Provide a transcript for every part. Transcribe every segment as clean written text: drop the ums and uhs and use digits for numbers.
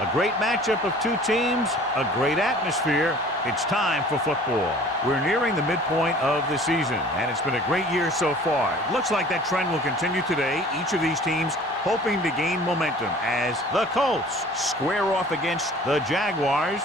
A great matchup of two teams, a great atmosphere. It's time for football. We're nearing the midpoint of the season, and it's been a great year so far. It looks like that trend will continue today. Each of these teams hoping to gain momentum as the Colts square off against the Jaguars.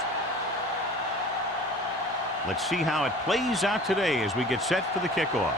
Let's see how it plays out today as we get set for the kickoff.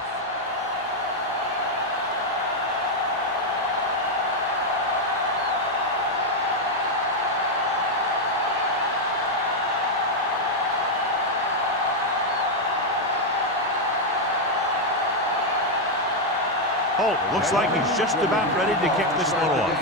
Oh, looks like he's just about ready to kick this one off.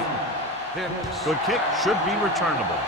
Good kick, should be returnable.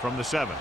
From the 7.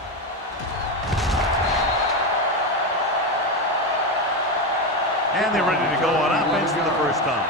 And they're ready to go on offense for the first time.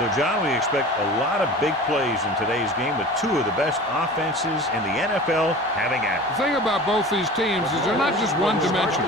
So, John, we expect a lot of big plays in today's game with two of the best offenses in the NFL having at it. The thing about both these teams is they're not just one-dimensional.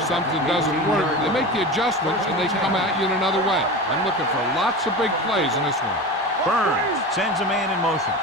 If something doesn't work, they make the adjustments and they come at you in another way. I'm looking for lots of big plays in this one. Burns sends a man in motion.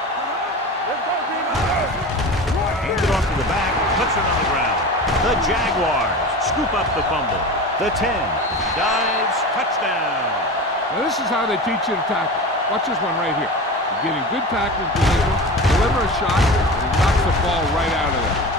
Hands it off to the back, puts it on the ground. The Jaguars scoop up the fumble. The 10 dives, touchdown. Now this is how they teach you to tackle. Watch this one right here. You're getting good tackling position, deliver a shot, and he knocks the ball right out of there.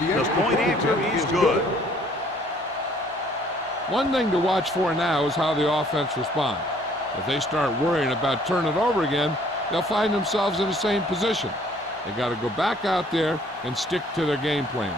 The point answer is good. One thing to watch for now is how the offense responds. If they start worrying about turning it over again, they'll find themselves in the same position. They got to go back out there and stick to their game plan.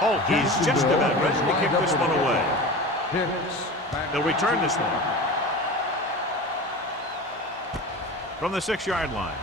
Oh, he's just about ready to kick this one away. They'll return this one. From the 6-yard line.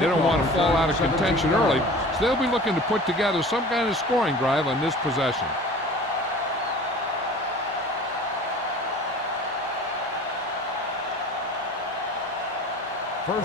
They don't want to fall out of contention early, so they'll be looking to put together some kind of scoring drive on this possession.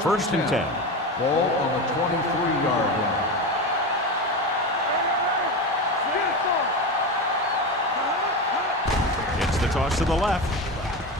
First and 10. Ball on the 23-yard line. It's the toss to the left.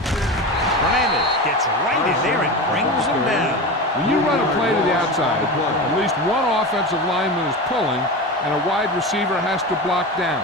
Hernandez gets right in there and brings him down. When you run a play to the outside, at least one offensive lineman is pulling and a wide receiver has to block down.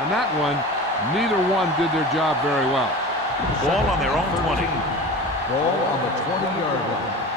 On that one, neither one did their job very well. Ball on their own 20. Ball on the 20-yard line.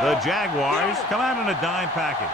The Jaguars come out in a dime package.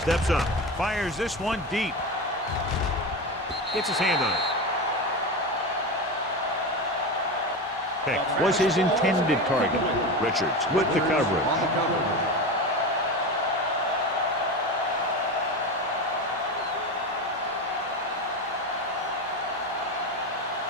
Steps up, fires this one deep. Gets his hand on it. Pick was his intended target. Richards with the coverage.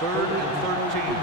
Third and 13.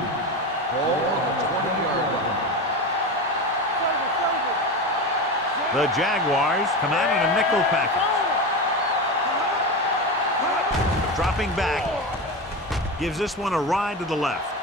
Ball on the 20-yard line. The Jaguars come out in a nickel package. Dropping back. Gives this one a ride to the left.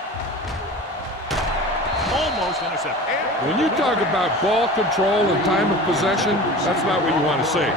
Almost intercepted. When you talk about ball control and time of possession, that's not what you want to see.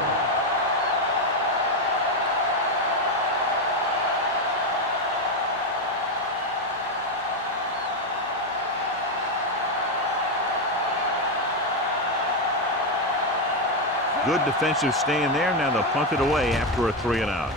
Good defensive stand there. Now they'll punt it away after a 3-and-out.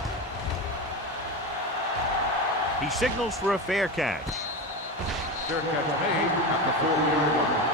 He signals for a fair catch. Fair catch made at the 4-yard line.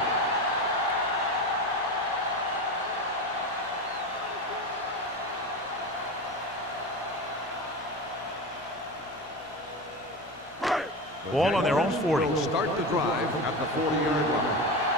Ball on their own 40. Will start the drive at the 40-yard line.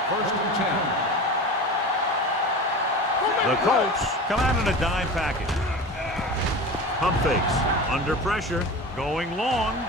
1st and 10. The Colts come out in a dime package. Pump fakes. Under pressure. Going long.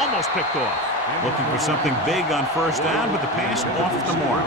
Almost picked off. Looking for something big on 1st down, but the pass off the mark.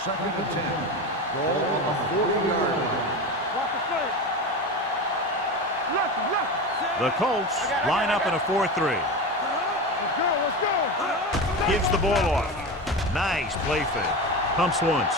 2nd and 10. Ball on the 40-yard line. The Colts line up in a 4-3. Gives the ball off. Nice play fake. Pumps once.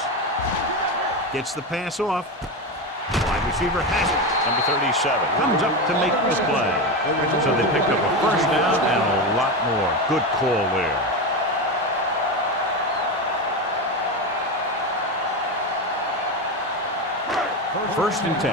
Gets the pass off. Wide receiver has it. Number 37. Comes up to make the play. So they picked up a 1st down and a lot more. Good call there. First and 10. Ball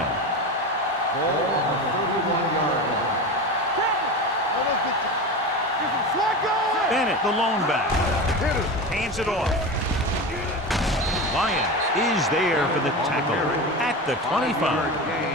on the 31-yard line. Bennett, the lone back. Hands it off. Lyons is there for the tackle at the 25.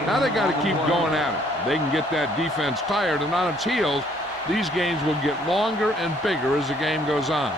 Now they got to keep going at it. They can get that defense tired and on its heels. These games will get longer and bigger as the game goes on.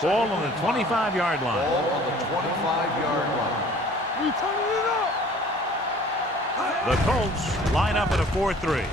Ball on the 25-yard line. Ball on the 25-yard line. The Colts line up in a 4-3.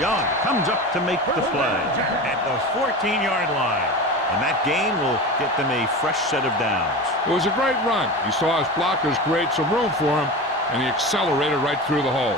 Young comes up to make the play at the 14-yard line. And that gain will get them a fresh set of downs. It was a great run. He saw his blockers create some room for him, and he accelerated right through the hole.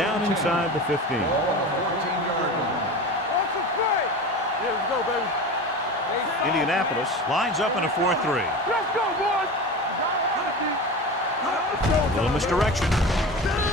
Down inside the 15. Ball on the 14-yard line. Indianapolis lines up in a 4-3. A little misdirection.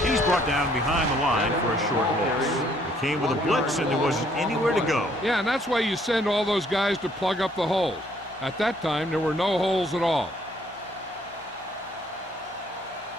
He's brought down behind the line for a short loss. It came with a blitz, and there wasn't anywhere to go. Yeah, and that's why you send all those guys to plug up the holes. At that time, there were no holes at all.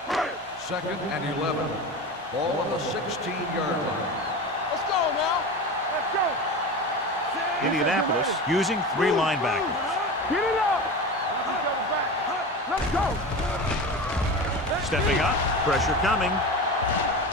2nd and 11. Ball on the 16-yard line. Let's go now. Let's go. Indianapolis using 3 linebackers. Get it up. Let's go. Stepping up, pressure coming.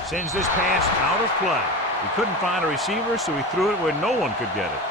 Sends this pass out of play. He couldn't find a receiver, so he threw it where no one could get it.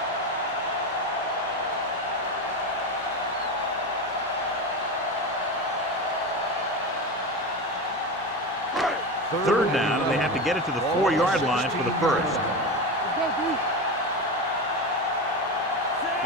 Third down, and they have to get it to the 4-yard line for the 1st.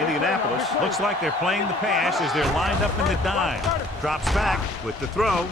Indianapolis looks like they're playing the pass as they're lined up in the dime. Drops back with the throw.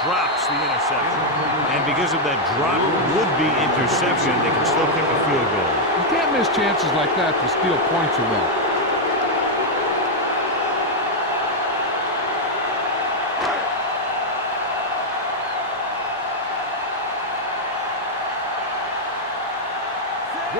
Drops the interception. And because of that drop would-be interception, they can still kick a field goal. You can't miss chances like that to steal points away.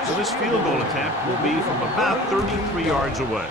So this field goal attempt will be from about 33 yards away.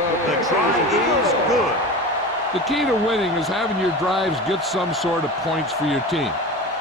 The try is good. The key to winning is having your drives get some sort of points for your team.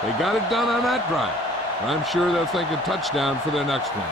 They got it done on that drive. And I'm sure they'll think a touchdown for their next one.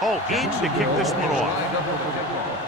Holt in to kick this one off. Lined up for the kickoff.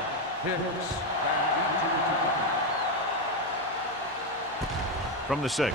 Hicks. From the 6.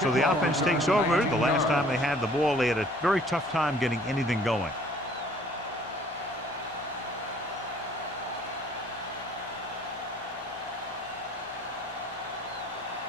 So the offense takes over. The last time they had the ball, they had a very tough time getting anything going.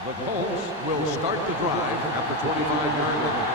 The Colts will start the drive at the 25-yard line.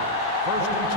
1st and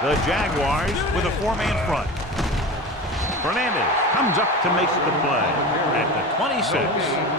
10. The Jaguars with a 4-man front. Fernandez comes up to make the play at the 26.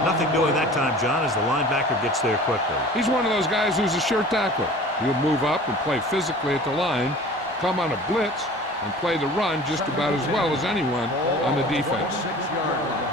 Nothing doing that time, John, as the linebacker gets there quickly. He's one of those guys who's a sure tackler. He'll move up and play physically at the line, come on a blitz, and play the run just about as well as anyone on the defense. 6-yard line.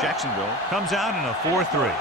Jacksonville comes out in a 4-3.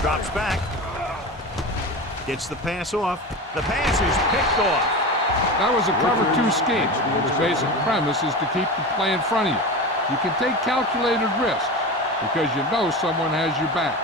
Drops back. Gets the pass off. The pass is picked off. That was a cover 2 scheme. Its basic premise is to keep the play in front of you. You can take calculated risks because you know someone has your back.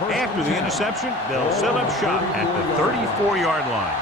After the interception, they'll set up shop at the 34-yard line.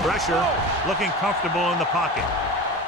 Pressure, looking comfortable in the pocket.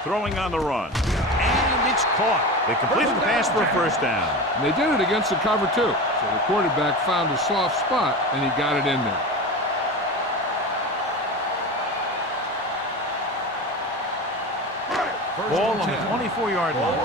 Throwing on the run. And it's caught. They completed the pass for a first down. And they did it against the cover 2. So the quarterback found a soft spot, and he got it in there. Ball on the 24-yard line.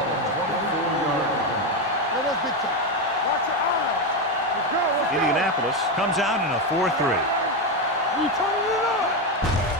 Indianapolis comes out in a 4-3.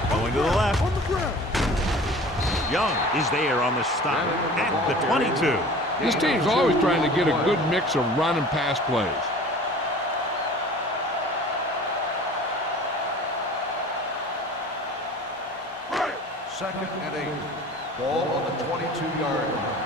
Going to the left. Young is there on the stop at the 22. This team's always trying to get a good mix of run and pass plays. Second and 8. Ball on the 22-yard line.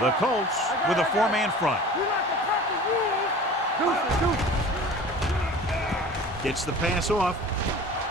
The Colts with a 4-man front. Gets the pass off.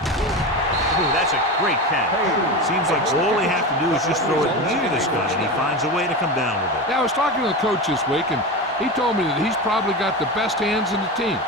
Ooh, that's a great catch. Seems like all they have to do is just throw it near this guy, and he finds a way to come down with it. Yeah, I was talking to the coach this week, and he told me that he's probably got the best hands in the team.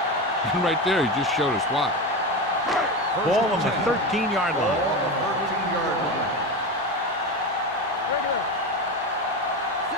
And right there, he just showed us why. Ball on the 13-yard line.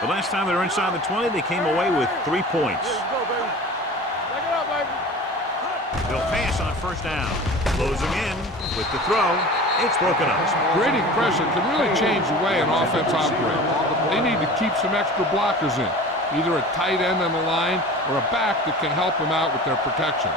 The last time they were inside the 20, they came away with 3 points. They'll pass on first down. Closing in with the throw. It's broken up. Creating pressure can really change the way an offense operates. They need to keep some extra blockers in, either a tight end on the line or a back that can help them out with their protection.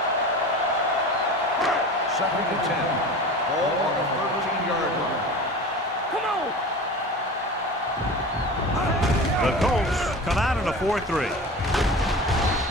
Second and 10. Ball on the 13-yard line. Come on! The Colts come out in a 4-3.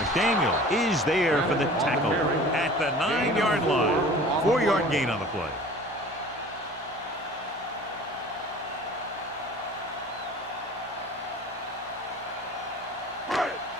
McDaniel is there for the tackle at the 9-yard line. 4-yard gain on the play.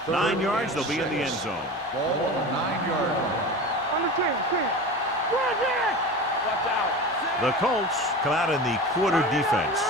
Third 9 yards, they'll be in the 6. end zone. Ball on the 9-yard line. On the 10. Watch out. The Colts come out in the quarter defense.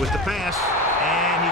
With the pass, and he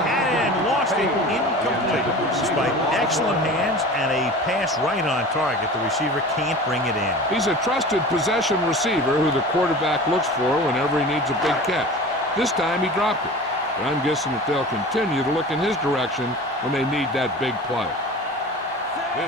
had it and lost it incomplete. Despite excellent hands and a pass right on target, the receiver can't bring it in. He's a trusted possession receiver who the quarterback looks for whenever he needs a big catch. This time he dropped it, but I'm guessing that they'll continue to look in his direction when they need that big play.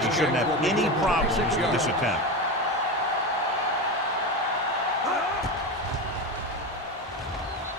He shouldn't have any problems with this attempt.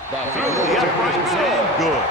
Through the uprights and good.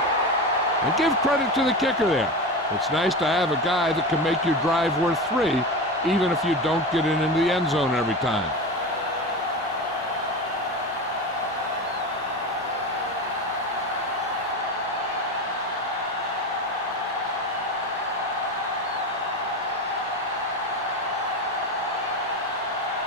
And give credit to the kicker there. It's nice to have a guy that can make your drive worth 3, even if you don't get it into the end zone every time.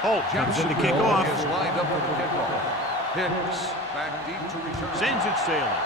Holt comes in to kick off. Is lined up for the kickoff. Hicks back deep to return. Sends it sailing.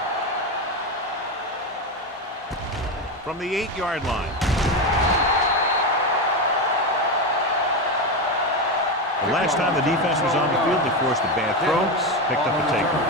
From the 8-yard line. The last time the defense was on the field, they forced a bad throw, picked up a takeaway.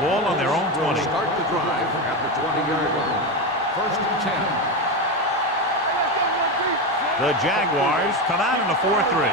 Ball on their own 20. Start the drive at the 20-yard line. First and 10. The Jaguars come out in a 4-3.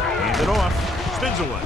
Hands it off. Spins away.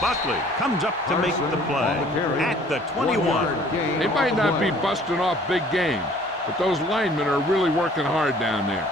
Buckley comes up to make the play at the 21. They might not be busting off big games, but those linemen are really working hard down there.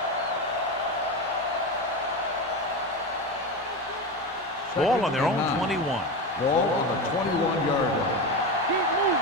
Ball on their own 21. Ball on the 21-yard line. Keep moving.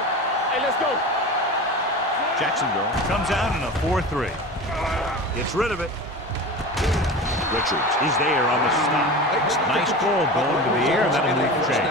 Hey, let's go. Jacksonville comes out in a 4-3. Gets rid of it. Richards is there on the stop. Nice ball going to the air, and that'll move the chain.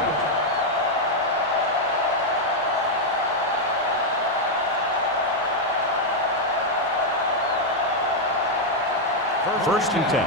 First and 10.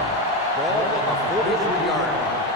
Ball on the 43-yard line.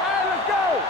All right, let's go.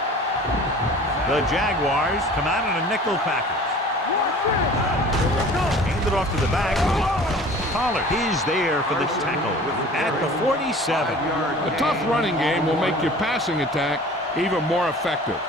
The Jaguars come out in a nickel package. Hand it off to the back. Pollard is there for the tackle at the 47. A tough running game will make your passing attack even more effective.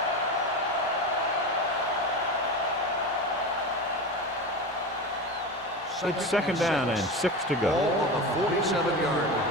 It's second down and 6 to go. Ball on the 47-yard line.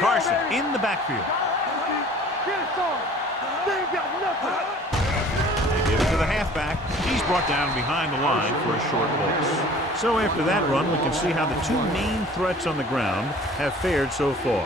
Carson in the backfield. Get it, son. They ain't got nothing. They give it to the halfback. He's brought down behind the line for a short loss. So after that run, we can see how the two main threats on the ground have fared so far.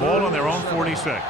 Ball on their own 46. Play 2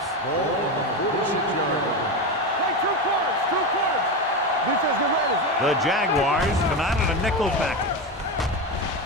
quarters. 2 quarters. Defense, get ready. The Jaguars come out in a nickel package.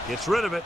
Gets rid of it.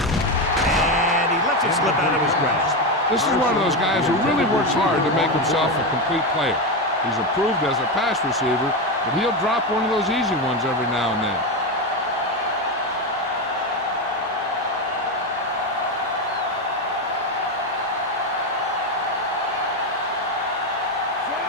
And he lets it slip out of his grasp. This is one of those guys who really works hard to make himself a complete player. He's improved as a pass receiver, but he'll drop one of those easy ones every now and then.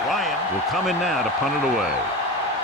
Ryan will come in now to punt it away.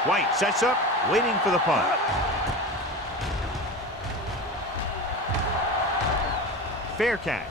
White sets up, waiting for the punt. Fair catch.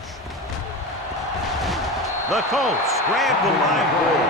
The Colts grab the live ball.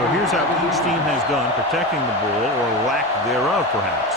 So here's how each team has done protecting the ball, or lack thereof, perhaps.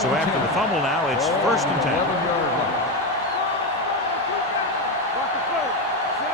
So after the fumble now, it's first and 10.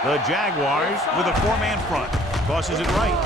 The Jaguars with a 4-man front. Tosses it right.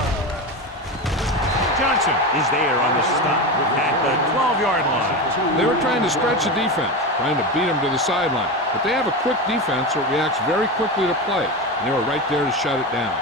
Johnson is there on the stop at the 12-yard line. They were trying to stretch the defense, trying to beat them to the sideline. But they have a quick defense that reacts very quickly to play. And they were right there to shut it down.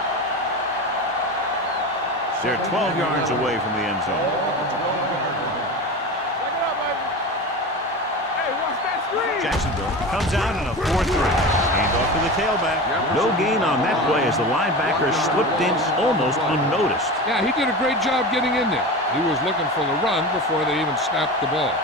They're 12 yards away from the end zone. Jacksonville comes out in a 4-3. Hand off to the tailback. No gain on that play as the linebacker slipped in almost unnoticed. Yeah, he did a great job getting in there. He was looking for the run before they even snapped the ball.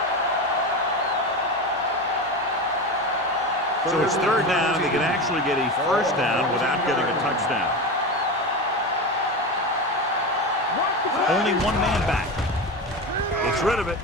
So it's third down. They can actually get a first down without getting a touchdown. Only one man back. Gets rid of it.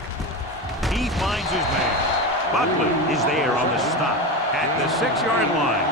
He finds his man. Buckley is there on the stop at the 6-yard line.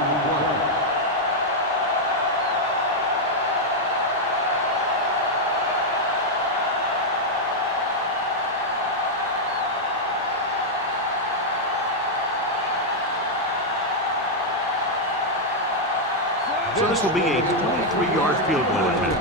So this will be a 23-yard field goal attempt.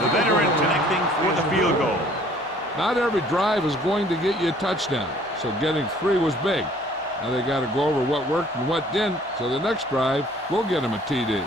The veteran connecting for the field goal. Not every drive is going to get you a touchdown, so getting 3 was big. Now they got to go over what worked and what didn't, so the next drive will get them a TD.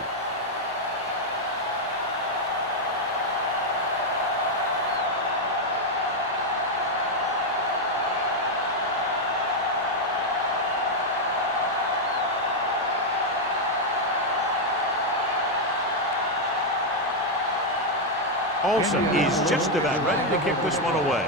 Olsen is just about ready to kick this one away.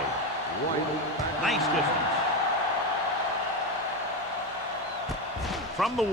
Nice distance. From the 1.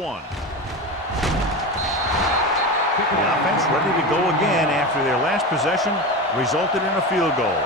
The offense ready to go again after their last possession resulted in a field goal.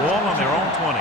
Ball on their own 20.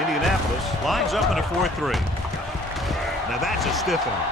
Indianapolis lines up in a 4-3. Now that's a stiff arm.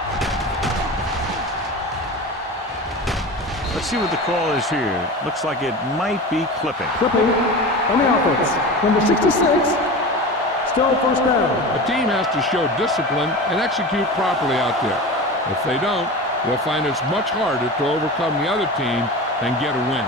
Let's see what the call is here. Looks like it might be clipping. Clipping on the offense. Number 66, Still first down. A team has to show discipline and execute properly out there. If they don't, they'll find it's much harder to overcome the other team and get a win.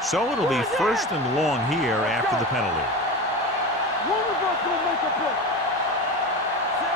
So it'll be first and long here after the penalty. One of us will make a play.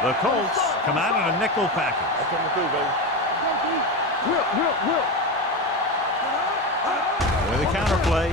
The Colts come out in a nickel package. Will. With a counter play.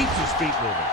Keeps his feet moving.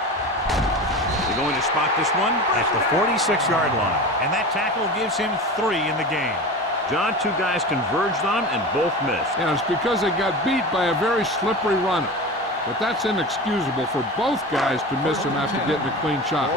They're going to spot this one at the 46-yard line. And that tackle gives him 3 in the game. John, 2 guys converged on him and both missed. Yeah, it's because they got beat by a very slippery runner. But that's inexcusable for both guys to miss him after getting a clean shot.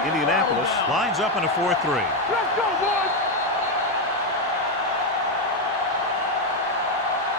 Indianapolis lines up in a 4-3. Let's go, boys.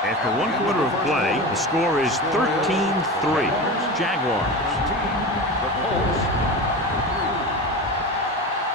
After 1 quarter of play, the score is 13-3. Jaguars.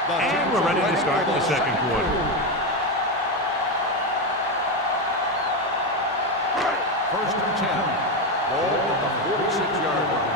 And we're ready to start the second quarter. First and 10. Ball on the 46-yard line.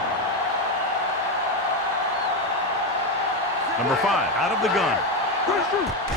Number 5 out of the gun.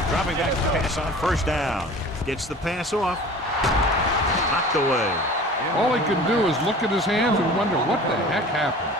Dropping back to pass on first down. Gets the pass off. Knocked away. All he can do is look at his hands and wonder what the heck happened.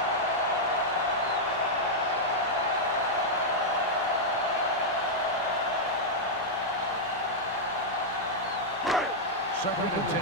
Second and 10.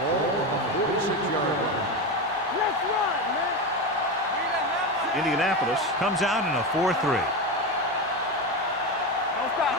Ball on the 46-yard line. Let's run, man. Indianapolis comes out in a 4-3.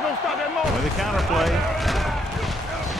Don't stop that moment. With a counter play.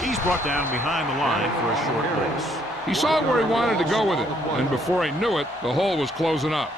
He's brought down behind the line for a short pass. He saw where he wanted to go with it, and before he knew it, the hole was closing up.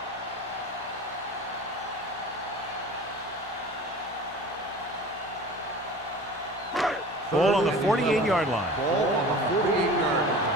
Ball on the 48-yard line. Ball on the 48-yard line.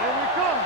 Here we come.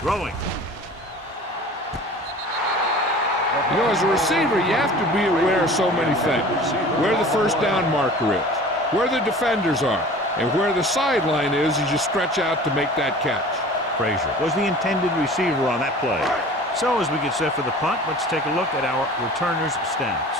Throwing. You know, as a receiver, you have to be aware of so many things. Where the first down marker is, where the defenders are, and where the sideline is as you stretch out to make that catch. Frazier was the intended receiver on that play. So as we get set for the punt, let's take a look at our returners' stats.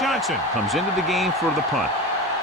Johnson comes into the game for the punt.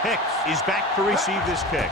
Hicks is back to receive this kick.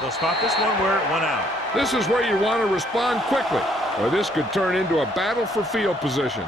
They'll spot this one where it went out. This is where you want to respond quickly, or this could turn into a battle for field position.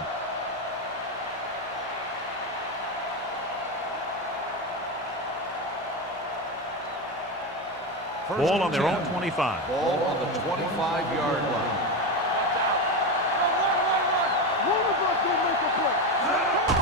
Ball on their own 25. Ball on the 25-yard line. One of us will make a play.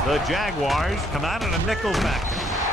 The Jaguars come out in a nickel back.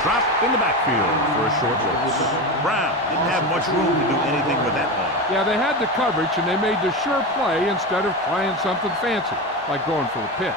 Drop in the backfield for a short blitz. Brown didn't have much room to do anything with that ball. Yeah, they had the coverage, and they made the sure play instead of trying something fancy, like going for the pick.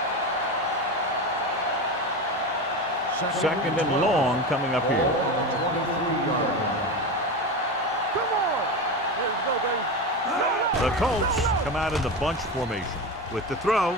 Second and long coming up here. Come on. Let's go, baby. The Colts come out in the bunch formation. With the throw,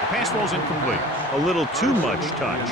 the pass ball's incomplete. A little too much touch.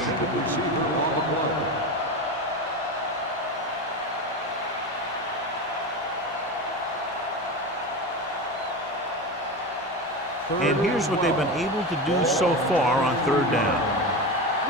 And here's what they've been able to do so far on third down.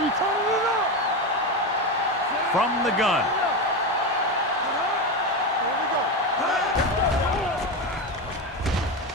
We turning it up. From the gun.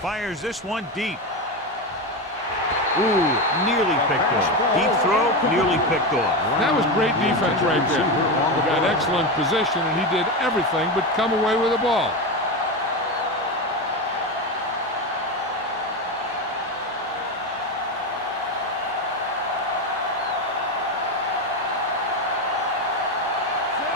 Fires this one deep. Ooh, nearly picked off. Deep throw, nearly picked off. That was great defense right there. He got excellent position, and he did everything but come away with the ball.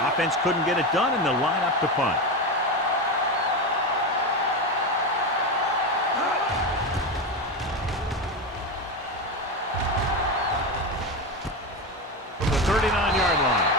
Offense couldn't get it done, and they'll line up to punt. From the 39-yard line.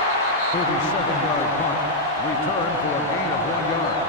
37-yard punt. Return for a gain of 1 yard.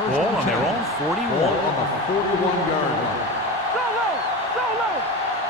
Ball on their own 41. Ball on the 41-yard line. Solo! Solo!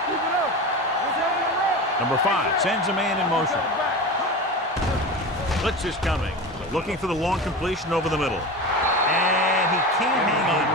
Keep it up. Number 5 sends a man in motion. Blitz is coming. Looking for the long completion over the middle. And he can't hang on.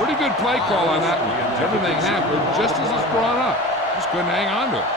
Pretty good play call on that one. Everything happened just as it's brought up. Just couldn't hang on to it.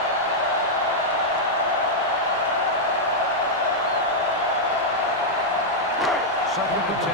Second and 10.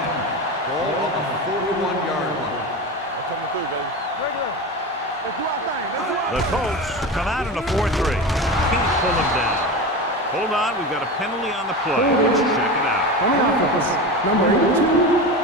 Ball on the 41-yard line. Coming through, baby. Regular. Let's do our thing. Let's do our The Colts come out in a 4-3. Can't pull him down. Hold on, we've got a penalty on the play. Let's check it out. Number 18.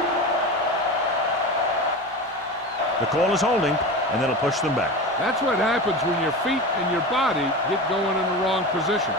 The call is holding, and that'll push them back. That's what happens when your feet and your body get going in the wrong position.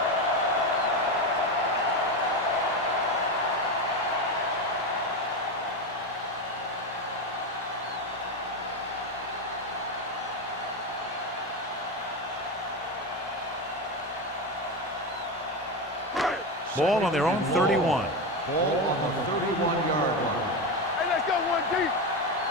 Ball on their own 31. Ball on the 31-yard line. Hey, let's go one deep.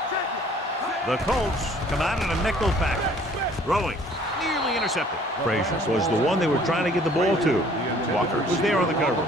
Check it. The Colts come out in a nickel package. Throwing. Nearly intercepted. Frazier was the one they were trying to get the ball to. Walker was there on the cover.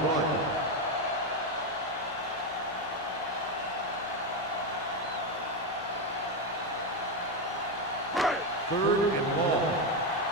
Third and ball.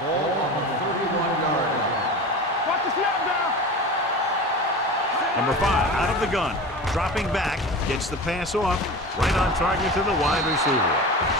Ball on the 31-yard line. Watch the snap down. Number 5 out of the gun. Dropping back. Gets the pass off. Right on target to the wide receiver.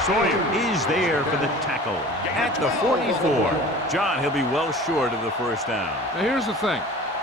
Sawyer is there for the tackle. At the 44. John, he'll be well short of the first down. Now here's the thing.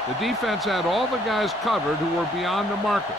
The defense had all the guys covered who were beyond the marker.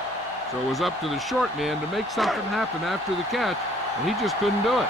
So it was up to the short man to make something happen after the catch, and he just couldn't do it.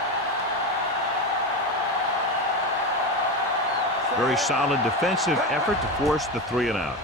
Very solid defensive effort to force the 3 and out.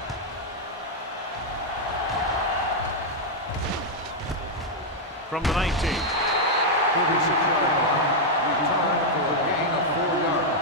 From the 19. 36-yard line. Return for a gain of 4 yards.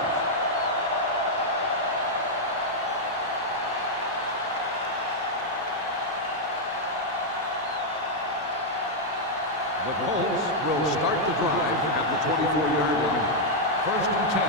The Colts will start the drive at the 24-yard line. First and 10.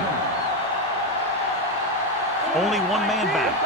Only one man back.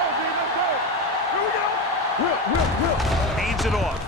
Hands it off.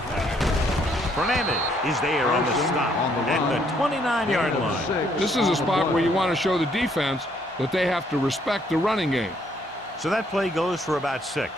Fernandez is there on the stop at the 29-yard line. This is a spot where you want to show the defense that they have to respect the running game. So that play goes for about 6.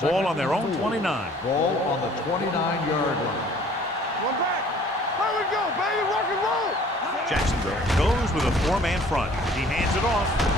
Ball on their own 29. Ball on the 29-yard line. One back. There we go, baby. Rock and roll. Jacksonville goes with a 4-man front. He hands it off.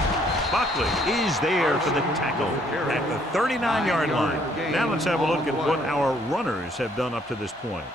Buckley is there for the tackle at the 39-yard line. Now let's have a look at what our runners have done up to this point.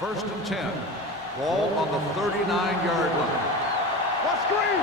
First and 10. Ball on the 39-yard line. One screen.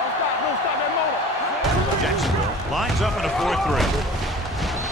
Don't stop that motor. Jacksonville lines up in a 4-3.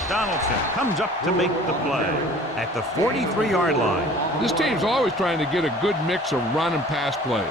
Donaldson comes up to make the play at the 43-yard line. This team's always trying to get a good mix of run and pass plays.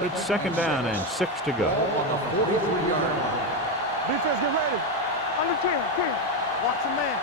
It's second down and 6 to go. Ball on the 43-yard line. Defense, get ready. Under 10. Watch the man.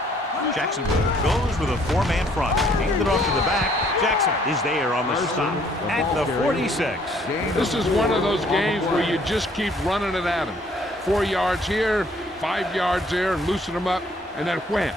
Jacksonville goes with a 4-man front. Hand it off to the back. Jackson is there on the stop at the 46. This is one of those games where you just keep running it at them. 4 yards here, 5 yards there, and loosen them up, and then wham.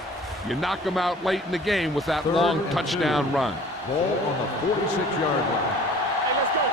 You knock them out late in the game with that long touchdown run. Ball on the 46-yard line. Hey, let's go.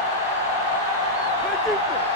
Play defense.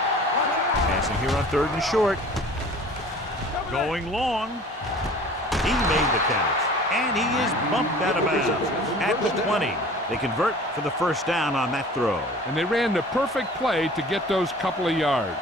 Passing here on 3rd and short. Going long. He made the catch, and he is bumped out of bounds at the 20. They convert for the first down on that throw. And they ran the perfect play to get those couple of yards.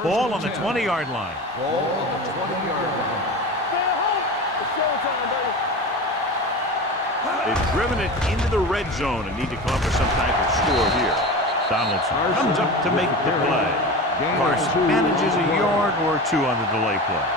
Ball on the 20-yard line. Ball on the 20-yard line. Stay at home. It's showtime, They've driven it into the red zone and need to come up with some type of score here. Donaldson comes up to make the play. Carson manages a yard or two on the delay play.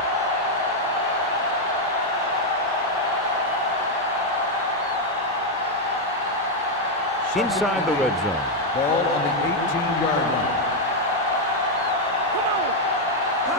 Inside the red zone. Ball on the 18-yard line.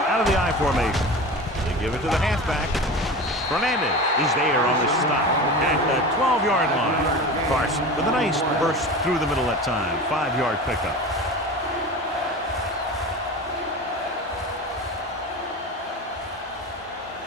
Out of the I formation. They give it to the halfback. Fernandez is there on the stop at the 12-yard line. Carson with a nice burst through the middle that time. 5-yard pickup.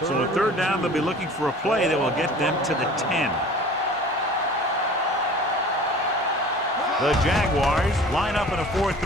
So on third down, they'll be looking for a play that will get them to the 10. The Jaguars line up in a 4-3.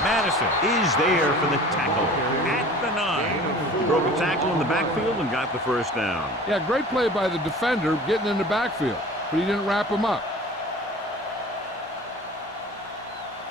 Madison is there for the tackle at the 9. He broke a tackle in the backfield and got the first down. Yeah, great play by the defender getting in the backfield, but he didn't wrap him up.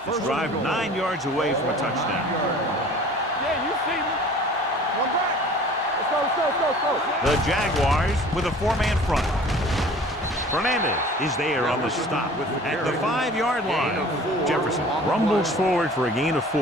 This drive 9 yards away from a touchdown. Yeah, you see me. One back. Let's go. The Jaguars with a 4-man front. Fernandez is there on the stop at the 5-yard line. Jefferson rumbles forward for a gain of 4.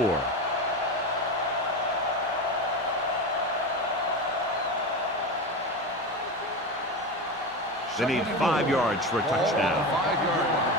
They need 5 yards for a touchdown. 5-yard line.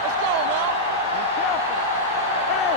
Let's go now. Be careful. Hey,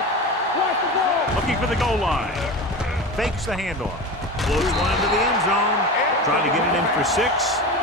watch the ball. Looking for the goal line. Fakes the handoff. Floats one into the end zone. Trying to get it in for 6,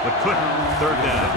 but couldn't. Third down.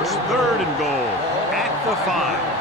It's 3rd and goal at the 5.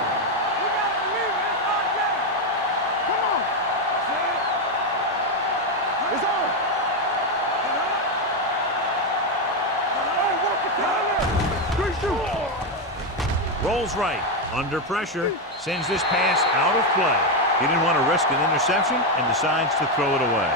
Rolls right, under pressure, sends this pass out of play. He didn't want to risk an interception and decides to throw it away.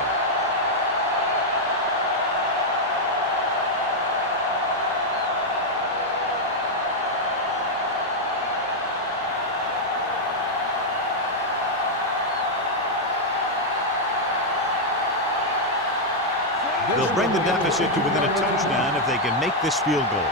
They'll bring the deficit to within a touchdown if they can make this field goal.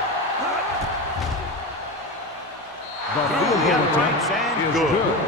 The uprights and good.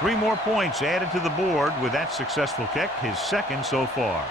3 more points added to the board with that successful kick, his 2nd so far.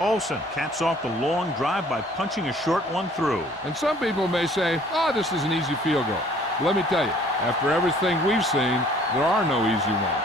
Olsen caps off the long drive by punching a short one through. And some people may say, oh, this is an easy field goal. Let me tell you, after everything we've seen, there are no easy ones.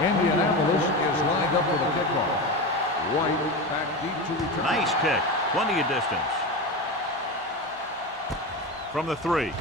Indianapolis is lined up with a kickoff. White back deep to return. Nice kick. Plenty of distance. From the 3.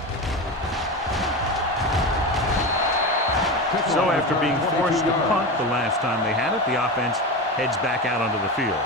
So after being forced to punt the last time they had it, the offense heads back out onto the field.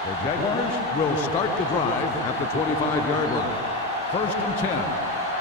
The Jaguars will start the drive at the 25-yard line. 1st and 10.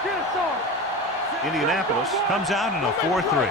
Get us on. Indianapolis comes out in a 4-3.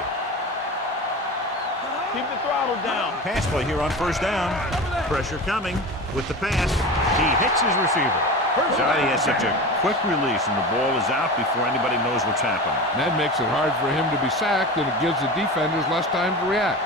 Keep the throttle down. Pass play here on 1st down. Pressure coming with the pass. He hits his receiver. He has such a quick release and the ball is out before anybody knows what's happening. That makes it hard for him to be sacked, and it gives the defenders less time to react.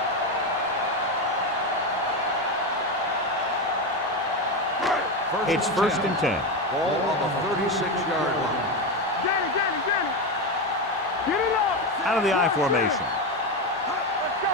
It's 1st and 10. Ball on the 36-yard line. Danny. Get it up. Out of the I formation. Let's go.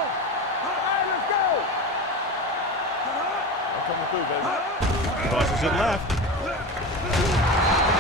Hey, let's go. I'm coming through, baby. Tosses it left.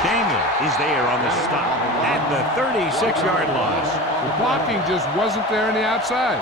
Daniel is there on the stop at the 36-yard line. The blocking just wasn't there on the outside.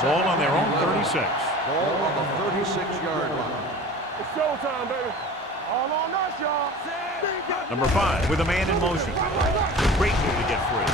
Ball on their own 36. Ball on the 36-yard line. It's showtime, baby. All on us, y'all. Number 5 with a man in motion. Great move to get free.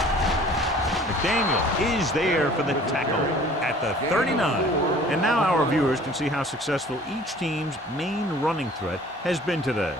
McDaniel is there for the tackle at the 39. And now our viewers can see how successful each team's main running threat has been today.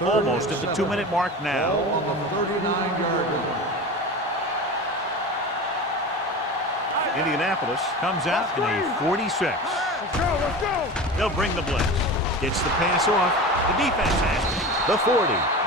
Almost at the 2-minute mark now. On the 39-yard line. Indianapolis comes out in a 46. Let's go. They'll bring the blitz. Gets the pass off. The defense has it. The 40.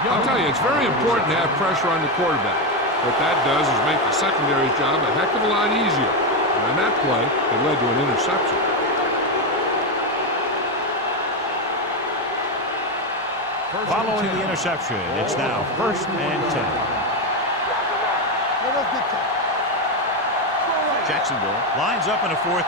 I'll tell you, it's very important to have pressure on the quarterback. What that does is make the secondary's job a heck of a lot easier. And on that play, it led to an interception. Following the interception, it's now 1st and 10. Jacksonville lines up in a 4-3.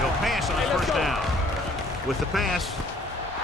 He'll pass on first down. With the pass,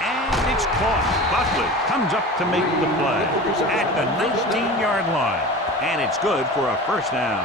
and it's caught. Buckley comes up to make the play at the 19-yard line, and it's good for a first down.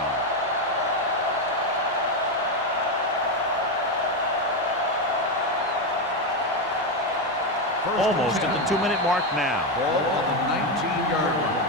Almost at the 2-minute mark now. Ball on the 19-yard line.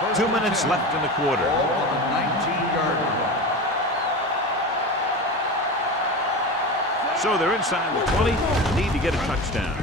First 2 and minutes 10. left in the quarter. Ball on the 19-yard line. So they're inside the 20. Need to get a touchdown.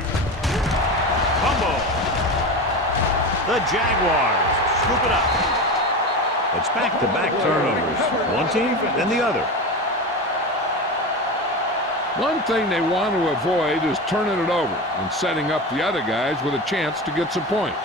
Fumble. The Jaguars scoop it up. It's back-to-back turnovers. One team, then the other. One thing they want to avoid is turning it over and setting up the other guys with a chance to get some points.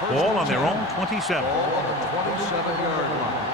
First Ball and on their 10. own 27. Ball on the 27-yard line.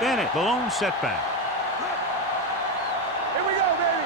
Bennett, the lone setback. Here we go, baby.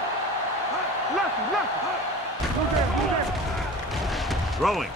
Lucky. Throwing.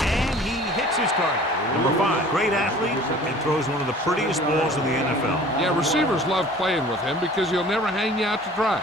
And he hits his target. Number 5, great athlete, and throws one of the prettiest balls in the NFL. Yeah, receivers love playing with him because he'll never hang you out to dry.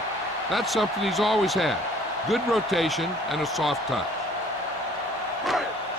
That's something he's always had. Good rotation and a soft touch.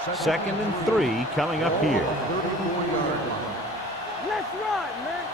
2nd and 3 coming up here. 34-yard line. Let's run, man.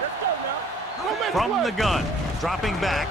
Let's go now. From the gun, dropping back.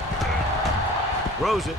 Throws it.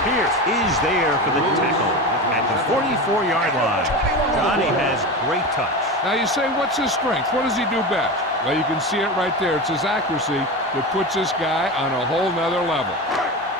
Pierce is there for the tackle at the 44-yard line. Johnny has great touch. Now you say, what's his strength? What does he do best? Well, you can see it right there. It's his accuracy that puts this guy on a whole nother level.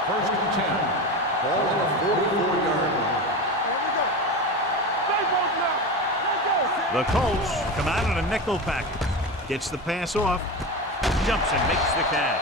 First and 10. Ball on the 44-yard line. The Colts come out in a nickel package. Gets the pass off. Jumps and makes the catch.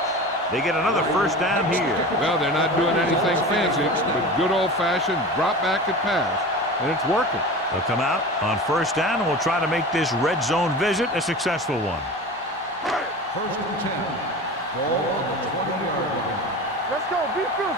They get another first down here. Well, they're not doing anything fancy, but good old-fashioned drop back and pass, and it's working. They'll come out on first down, and we'll try to make this red zone visit a successful one. First and 10. Ball on the 20-yard line. Let's go. Be physical.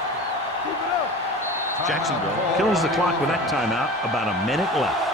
Keep it up. Jacksonville kills the clock with that timeout. About a minute left.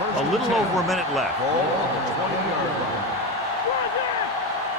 A little over a minute left. Ball on the 20-yard line.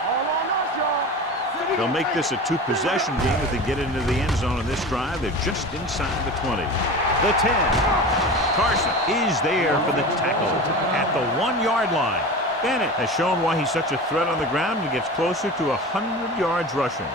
All on us, y'all. They'll make this a 2-possession game if they get into the end zone on this drive. They're just inside the 20. The 10. Carson is there for the tackle at the 1-yard line. Bennett has shown why he's such a threat on the ground and gets closer to 100 yards rushing.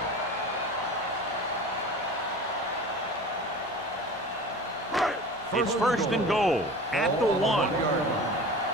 It's first and goal at the 1.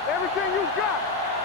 Everything you got.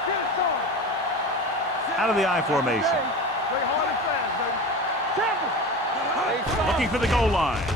Get it started. Out of the I formation. Play hard and fast, baby. Campbell. Looking for the goal line.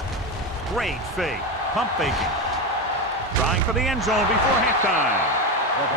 Great fake. Pump faking. Trying for the end zone before halftime.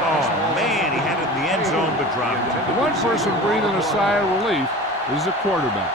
Oh, man, he had it in the end zone but dropped it. The one person breathing a sigh of relief is the quarterback.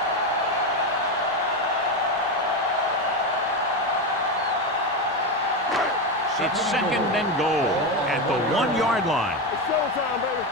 It's second and goal at the 1-yard line. It's showtime, baby.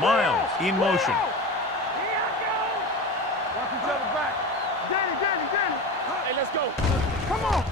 Miles in motion. Watch each other back. Danny. Hey, let's go. Come on.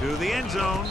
To the end zone.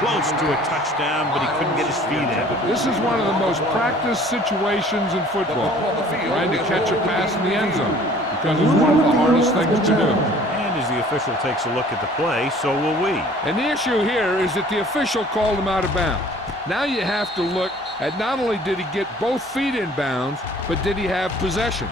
Close to a touchdown, but he couldn't get his feet in. This is one of the most practiced situations in football, trying to catch a pass in the end zone, because it's one of the hardest things to do. And as the official takes a look at the play, so will we. And the issue here is that the official called him out of bounds. Now you have to look at not only did he get both feet in bounds, but did he have possession?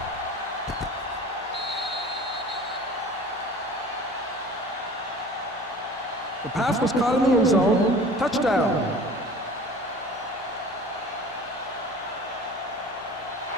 The pass was caught in the end zone. Touchdown.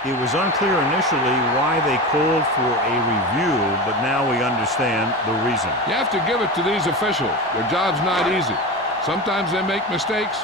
It was unclear initially why they called for a review, but now we understand the reason. You have to give it to these officials. Their job's not easy. Sometimes they make mistakes,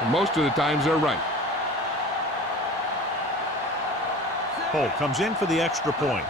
and most of the times they're right. Holt comes in for the extra point.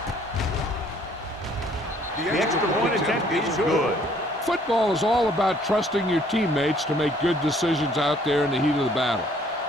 The extra point attempt is good. Football is all about trusting your teammates to make good decisions out there in the heat of the battle.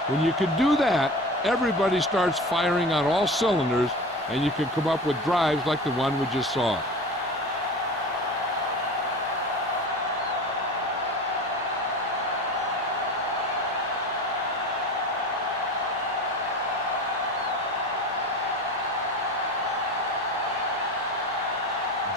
When you can do that, everybody starts firing on all cylinders, and you can come up with drives like the one we just saw.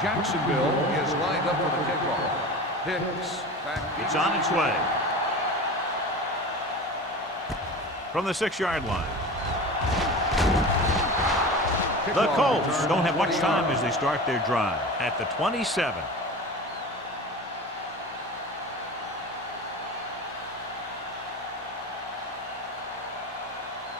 Jacksonville is lined up for the kickoff. Hicks back. It's on its way. From the 6-yard line. The Colts don't have much time as they start their drive at the 27.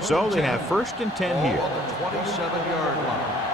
So they have 1st and 10 here. On the 27-yard line.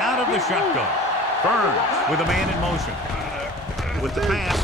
Out of the shotgun. Burns with a man in motion. With the pass,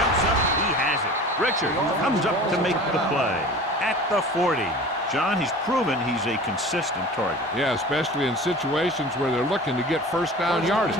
jumps up, he has it. Richard comes up to make the play at the 40. John, he's proven he's a consistent target. Yeah, especially in situations where they're looking to get first down yardage.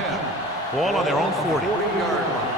Ball on their own 40. 40-yard line.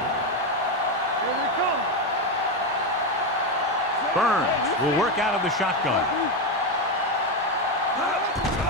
Burns will work out of the shotgun.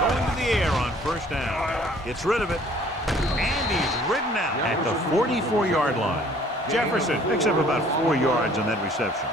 Going to the air on 1st down. Gets rid of it. And he's ridden out at the 44-yard line. Jefferson picks up about 4 yards on that reception.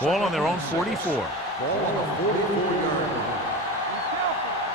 Ball on their own 44. Ball on the 44-yard line.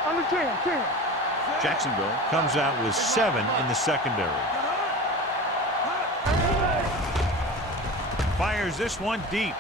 Under 10. Jacksonville comes out with 7 in the secondary. Fires this one deep.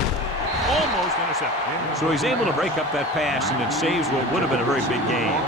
Almost intercepted. So he's able to break up that pass, and it saves what would have been a very big game.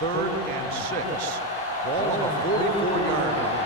Third and 6. Ball on the 44-yard line.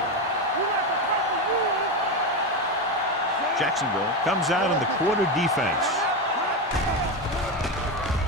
Jacksonville comes out in the quarter defense.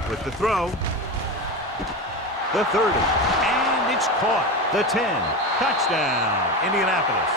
With the throw. The 30. And it's caught. The 10. Touchdown, Indianapolis.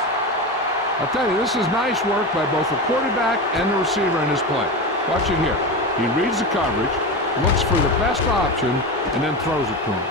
I'll tell you, this is nice work by both the quarterback and the receiver in his play. Watch it here. He reads the coverage, looks for the best option, and then throws it to him.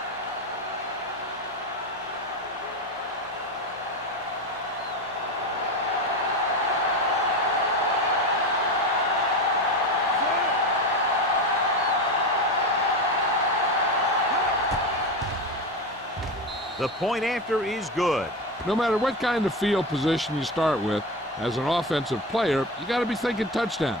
The point after is good. No matter what kind of field position you start with, as an offensive player, you got to be thinking touchdown.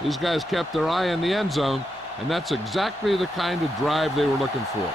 These guys kept their eye on the end zone, and that's exactly the kind of drive they were looking for.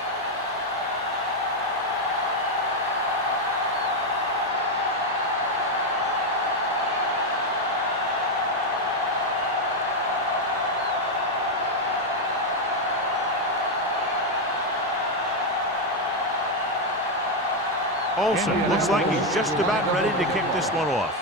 Olsen looks like he's just about ready to kick this one off.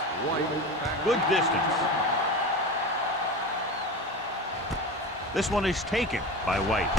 Good distance. This one is taken by White.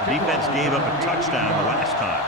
The defense gave up a touchdown the last time.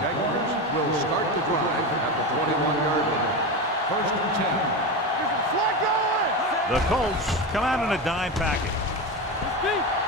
Jaguars will start the drive at the 21-yard line. First and 10. The Colts come out in a dime package.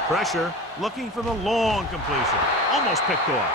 Pressure, looking for the long completion. Almost picked off.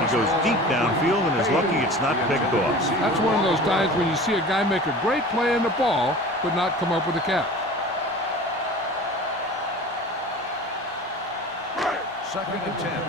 He goes deep downfield and is lucky it's not picked off. That's one of those times when you see a guy make a great play on the ball, but not come up with a catch. Second and 10.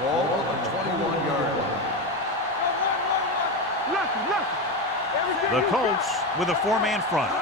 Ball on the 21-yard line. The Colts with a four-man front.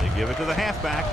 They give it to the halfback.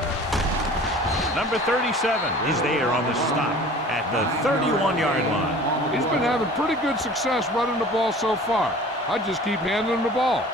Number 37 is there on the stop at the 31-yard line. He's been having pretty good success running the ball so far. I just keep handling the ball.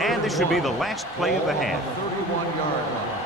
And this should be the last play of the half. 31-yard line.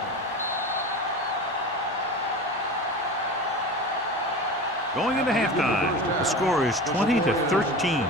Going into halftime, the score is 20-13.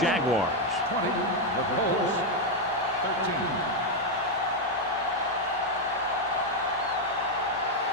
Jaguars. 20, the Colts 13.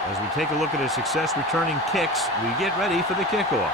As we take a look at his success returning kicks, we get ready for the kickoff.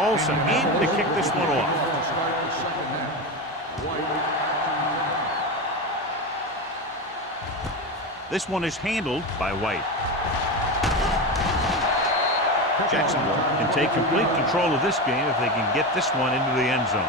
Olsen in to kick this one off. This one is handled by White. Jacksonville can take complete control of this game if they can get this one into the end zone.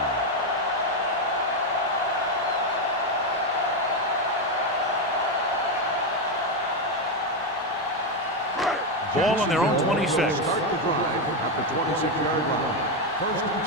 Ball on their own 26. Start the drive at the 26-yard line. First and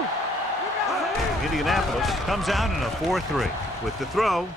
10. Indianapolis comes out in a 4-3. With the throw,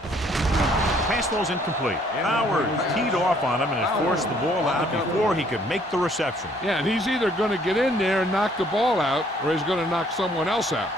pass ball's incomplete. Howard teed off on him and has forced the ball out before he could make the reception. Yeah, and he's either going to get in there and knock the ball out, or he's going to knock someone else out.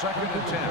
Second and 10.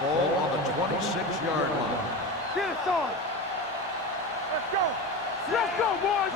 Ball on the 26-yard line. Get it on. Let's go. Let's go, boys.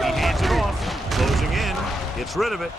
He hands it off. Closing in. Gets rid of it.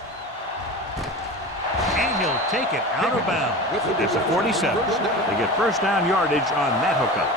And he'll take it out of bounds. It's a 47. They get first down yardage on that hookup.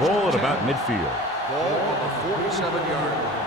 Ball at about midfield. Ball on the 47-yard line.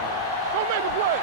Don't make a play.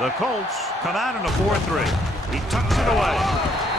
The Colts come out in a 4-3. He tucks it away.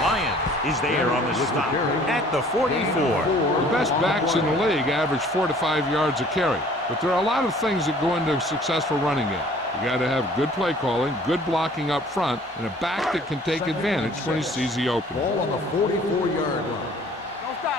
Lyon is there on the stop at the 44. The best backs in the league average 4 to 5 yards a carry. But there are a lot of things that go into a successful running game. You got to have good play calling, good blocking up front, and a back that can take advantage when he sees the opening. Ball on the 44-yard line.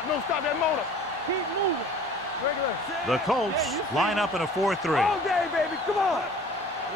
Don't stop that motor. Keep moving. Regular. The Colts line up in a 4-3. All day, baby. Come on.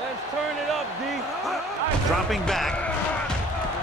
Let's turn it up, D. Dropping back.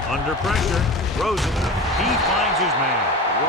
Under pressure. Rosen. He finds his man.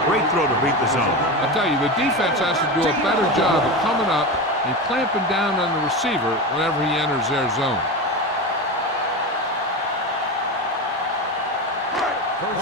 Great throw to beat the zone. I tell you, the defense has to do a better job of coming up and clamping down on the receiver whenever he enters their zone.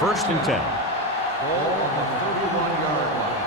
First and 10. Ball on the 31-yard line.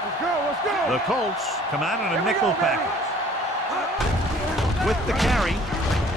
Let's go. Let's go. The Colts come out in a nickel package. With the carry.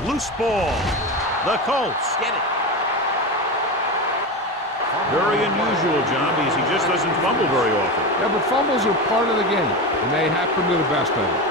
Loose ball. The Colts get it. Very unusual, John, because he just doesn't fumble very often. Yeah, but fumbles are part of the game, and they happen to the best of them.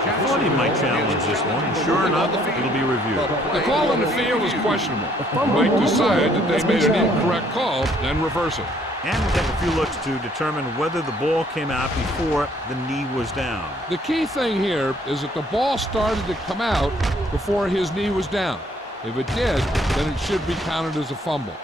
I thought he might challenge this one, and sure enough, it'll be reviewed. The call on the field was questionable. He might decide that they made an incorrect call and reverse it. And we'll take a few looks to determine whether the ball came out before the knee was down. The key thing here is that the ball started to come out before his knee was down. If it did, then it should be counted as a fumble.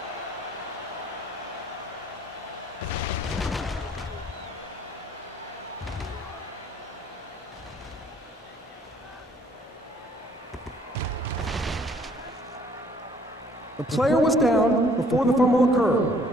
The player was down before the fumble occurred.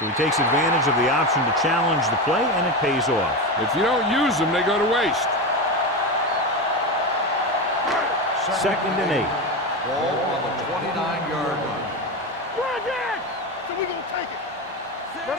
So he takes advantage of the option to challenge the play, and it pays off. If you don't use them, they go to waste. Second and 8. Ball on the 29-yard line. So we gonna take it.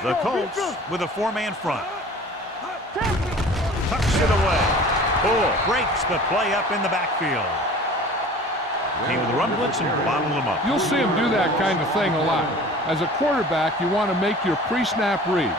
The Colts with a four-man front. Tucks it away. Bull breaks the play up in the backfield. Came with a run blitz and bottled them up. You'll see him do that kind of thing a lot. As a quarterback, you want to make your pre-snap read.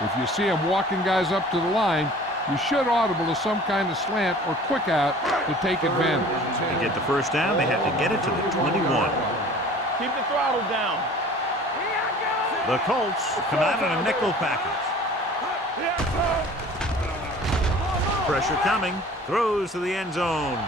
If you see him walking guys up to the line, you should audible to some kind of slant or quick out to take advantage. To get the first down, they have to get it to the 21. Keep the throttle down. The Colts come out in a nickel package. Pressure coming. Throws to the end zone.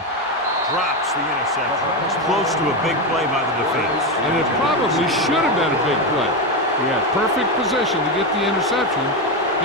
Drops the interception. It's close to a big play by the defense. And it probably should have been a big play. He had perfect position to get the interception.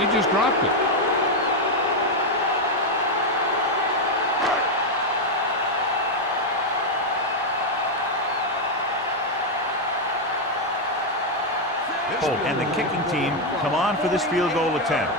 He just dropped it. And the kicking team come on for this field goal attempt.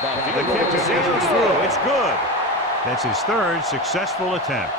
The kick sails through. It's good. That's his third successful attempt.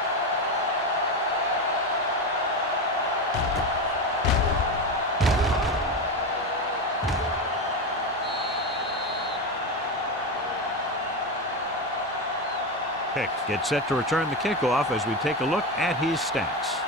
Pick gets set to return the kickoff as we take a look at his stats.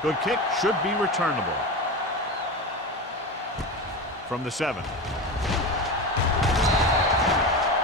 Good kick, should be returnable. From the 7.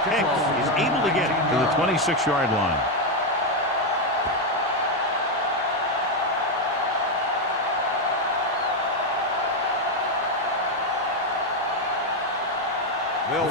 Pick is able to get it to the 26-yard line.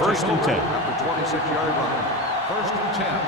First and 10. At the 26-yard line. First and 10.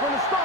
From the start.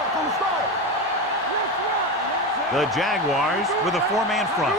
The Jaguars with a four-man front.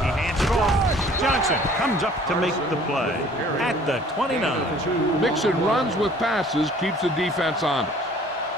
He hands it off. Johnson comes up to make the play at the 29. Mixing runs with passes keeps the defense honest.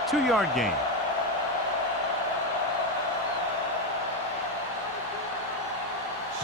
2-yard gain.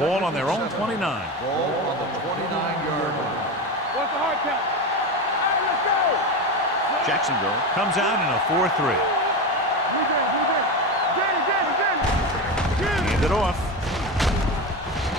Ball on their own 29. Ball on the 29-yard line. What's the hard count? Let's go. Jacksonville comes out in a 4-3. Hand it off.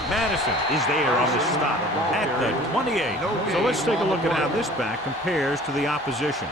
Madison is there on the stop at the 28. So let's take a look at how this back compares to the opposition.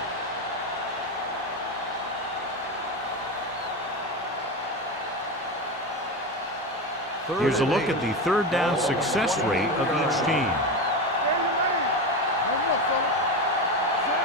Here's a look at the third down success rate of each team.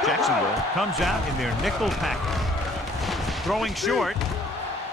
Jacksonville comes out in their nickel package. Throwing short.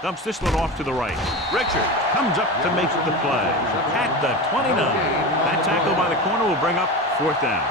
Dumps this one off to the right. Richard comes up to make the play at the 29. That tackle by the corner will bring up fourth down.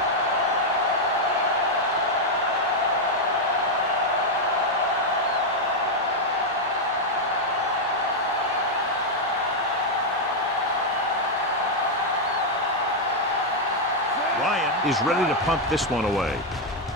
Ryan is ready to punt this one away.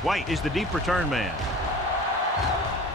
White is the deep return man.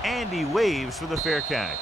And he waves for the fair catch.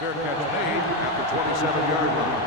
Fair catch made at the 27-yard line.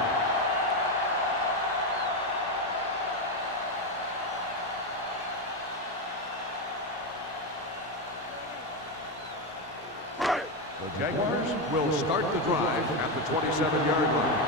The Jaguars will start the drive at the 27-yard line.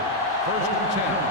First and 10.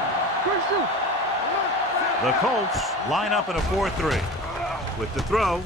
The Colts line up in a 4-3. With the throw,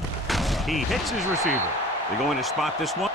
he hits his receiver. They're going to spot this one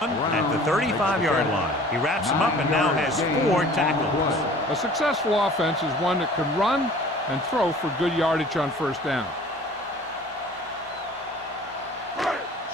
at the 35-yard line. He wraps him up and now has 4 tackles. A successful offense is one that can run and throw for good yardage on first down.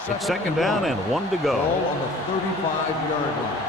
It's second down and 1 to go. Ball on the 35-yard line.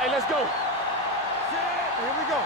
Hey, let's go. Here we go.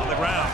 On the ground.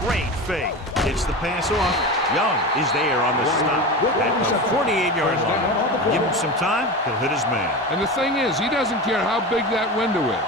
Great fake. Gets the pass off. Young is there on the stop at the 48-yard line. Give him some time, he'll hit his man. And the thing is, he doesn't care how big that window is.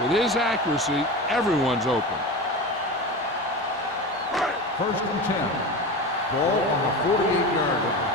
With his accuracy, everyone's open. First and 10. Ball on the 48-yard line.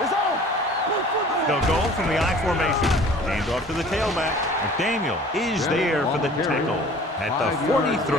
It's on. They'll go from the I formation. Hand off to the tailback. McDaniel is there for the tackle at the 43.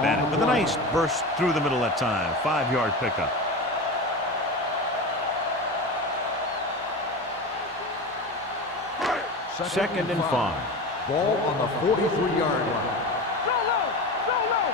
Bennett with a nice burst through the middle that time. 5-yard pickup. Second and 5. Ball on the 43-yard line. Go low. Go low.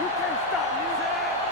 You can't stop me.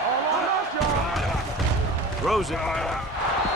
All on us, y'all. Throws it.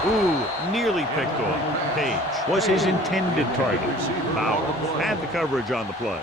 Ooh, nearly picked off. Page was his intended target. Bauer had the coverage on the play.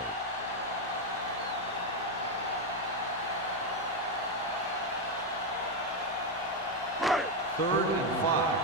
Third and 5.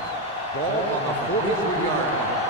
Ball on the 43-yard line.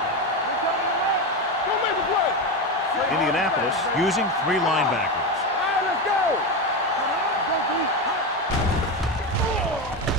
Don't make a play. Indianapolis using 3 linebackers. All right, let's go.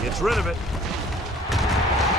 Gets rid of it.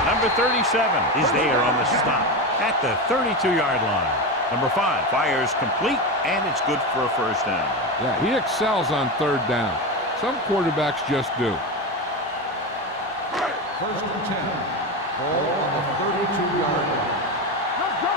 Number 37 is there on the stop at the 32-yard line. Number 5 fires complete, and it's good for a first down. Yeah, he excels on third down. Some quarterbacks just do. First and 10. Ball on the 32-yard line. Let's go.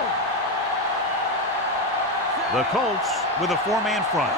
The Colts with a 4-man front.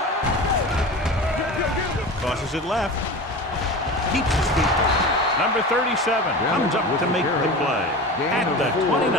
Tosses it left. Keeps his feet. Number 37 comes up to make the play at the 29.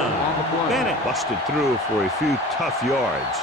Bennett busted through for a few tough yards.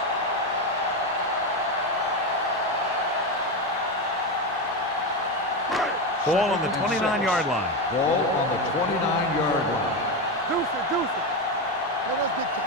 Ball on the 29-yard line. Ball on the 29-yard line. Deuce it. Let's get to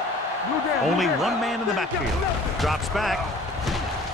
Blue down. Only one man in the backfield. Drops back.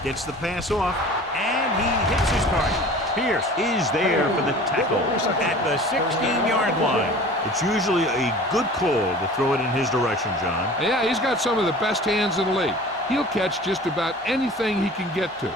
Gets the pass off. And he hits his target. Pierce is there for the tackle at the 16-yard line. It's usually a good call to throw it in his direction, John. Yeah, he's got some of the best hands in the league. He'll catch just about anything he can get to.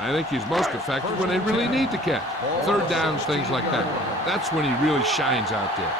I think he's most effective when they really need to catch. Third downs, things like that. That's when he really shines out there.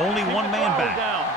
Only one man back. Go.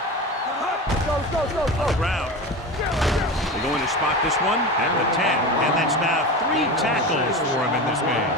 On the ground. They're going to spot this one at the 10. And that's now 3 tackles for him in this game.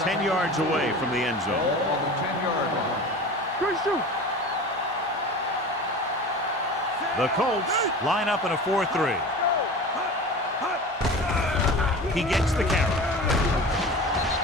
Ten yards away from the end zone. Ball on the 10-yard line. Good shoot. The Colts line up in a 4-3. He gets the carry.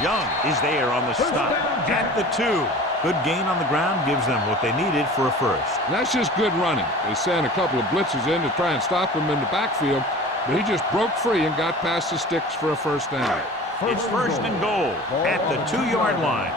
Young is there on the stop at the 2. Good gain on the ground gives them what they needed for a first. And that's just good running. They sent a couple of blitzes in to try and stop him in the backfield, but he just broke free and got past the sticks for a first down. It's first and goal at the 2-yard line.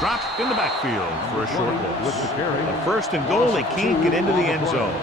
Dropped in the backfield for a short loss. A first and goal, they can't get into the end zone.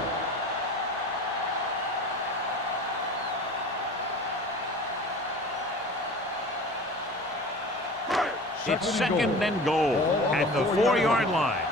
It's second and goal at the 4-yard line.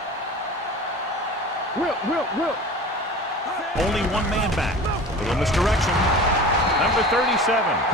Will. Only one man back. Little misdirection. Number 37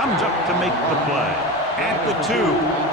comes up to make the play at the 2.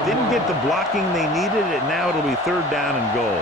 Didn't get the blocking they needed, and now it'll be third down and goal.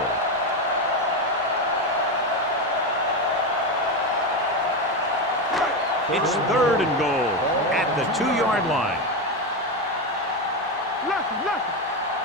It's third and goal at the 2-yard line. Lucky.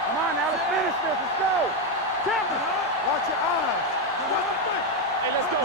Come on now, let's finish this. Let's go. Temple. Watch your eyes. Hey, let's go.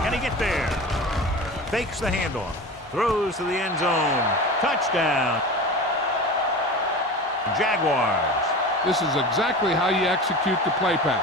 Can he get there? Fakes the handoff. Throws to the end zone. Touchdown. Jaguars. This is exactly how you execute the play pass.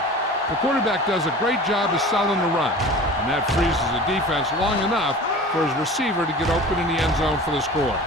The quarterback does a great job of selling the run, and that freezes the defense long enough for his receiver to get open in the end zone for the score.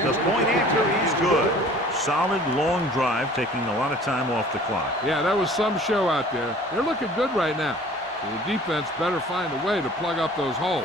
The point after is good. Solid, long drive, taking a lot of time off the clock. Yeah, that was some show out there. They're looking good right now. The defense better find a way to plug up those holes.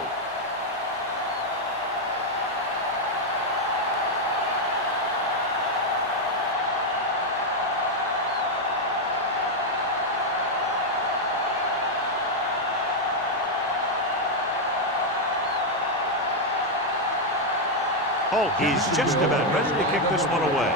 Holt is just about ready to kick this one away.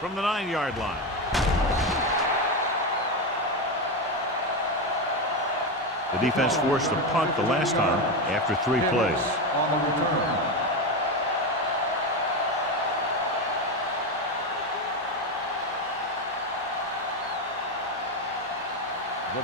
From the 9-yard line. The defense forced a punt the last time after 3 plays.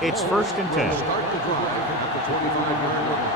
It's 1st and 10. Start the drive at the 25-yard line.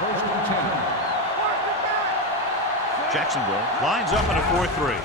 1st and 10. Jacksonville lines up in a 4-3.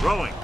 Throwing.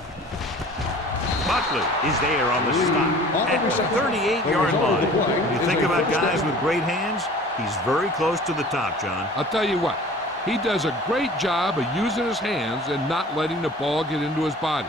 Buckley is there on the stop at the 38-yard line. When you think about guys with great hands, he's very close to the top, John. I'll tell you what, he does a great job of using his hands and not letting the ball get into his body.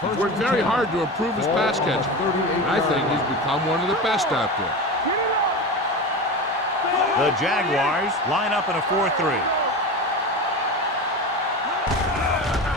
He's worked very hard to improve his pass catching, and I think he's become one of the best out there. The Jaguars line up in a 4-3.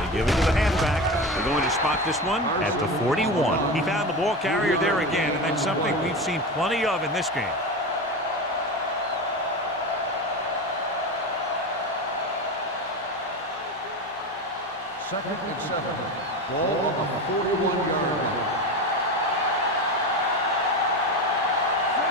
They give it to the halfback. They're going to spot this one at the 41. He found the ball carrier there again, and that's something we've seen plenty of in this game. Second and 7. Ball on the 41-yard line.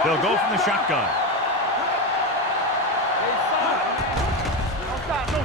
They'll go from the shotgun.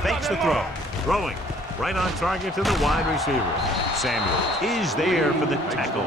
Fakes the throw. Throwing. Right on target to the wide receiver. Samuel is there for the tackle.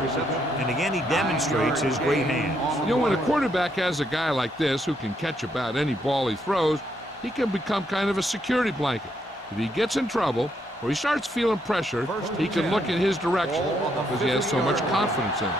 And again, he demonstrates his great hands. You know, when a quarterback has a guy like this who can catch about any ball he throws, he can become kind of a security blanket. If he gets in trouble or he starts feeling pressure, he can look in his direction because he has so much confidence in him.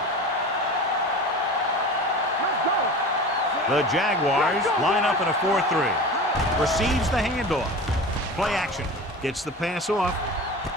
The Jaguars line up in a 4-3. Receives the handoff. Play action. Gets the pass off.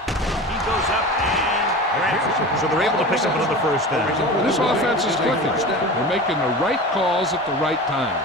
He goes up and grabs it. So they're able to pick up another first down. This offense is clicking. They're making the right calls at the right time.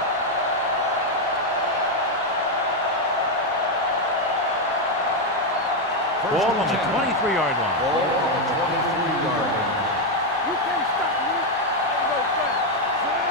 Ball on the 23-yard line. Ball on the 23-yard line.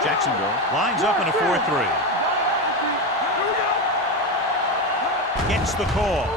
Jacksonville lines up in a 4-3. Gets the call.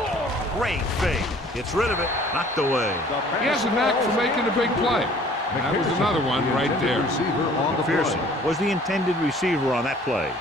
Great fake. Gets rid of it. Knocked away. He has a knack for making a big play. That was another one right there. McPherson was the intended receiver on that play.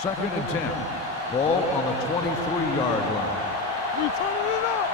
Second and 10. Ball on the 23-yard line. You turning it up.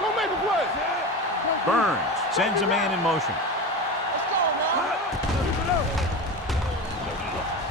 Go make a play. Burns sends a man in motion. Let's go, man.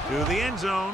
To the end zone.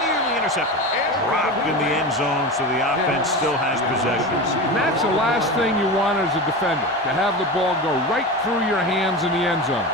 Nearly intercepted. Dropped in the end zone, so the offense still has possession. And that's the last thing you want as a defender, to have the ball go right through your hands in the end zone.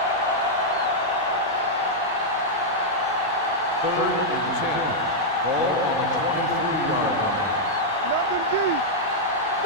Third and 10. Ball on the 23-yard line. Nothing deep.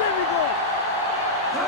There we go.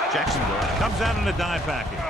Jacksonville comes out in a dive package.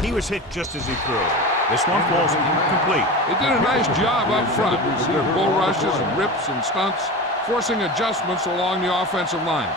He was hit just as he threw. This one falls incomplete. They did a nice job up front with their bull rushes and rips and stunts, forcing adjustments along the offensive line.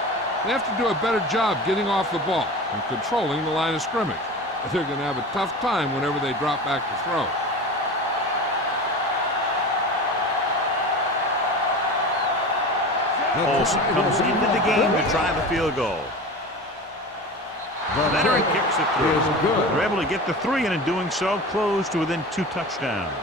They have to do a better job getting off the ball and controlling the line of scrimmage. They're going to have a tough time whenever they drop back to throw. Olsen comes into the game to try the field goal. Veteran kicks it through. They're able to get the 3, and in doing so, close to within 2 touchdowns.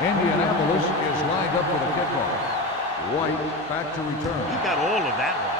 Indianapolis is lined up with a kickoff. White back to return. He got all of that one.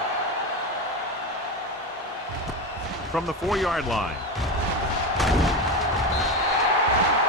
From the 4-yard line.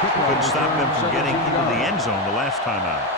Couldn't stop them from getting into the end zone the last time out.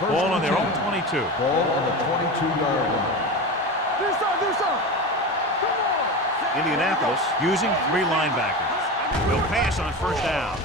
Ball on their own 22. Ball on the 22-yard line. Do some. Come on. Indianapolis using 3 linebackers. Will pass on first down.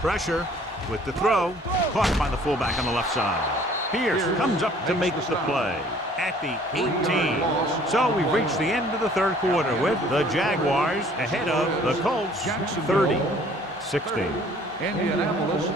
Pressure with the throw. Caught by the fullback on the left side. Pierce comes up to make the play at the 18. So we've reached the end of the third quarter with the Jaguars ahead of the Colts 30-16. Indianapolis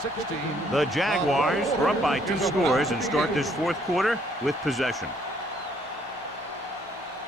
16. The Jaguars are up by 2 scores and start this fourth quarter with possession.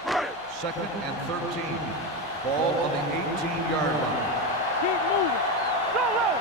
2nd and 13. Ball on the 18-yard line. Keep moving. Go low.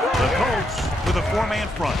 The Colts with a 4-man front.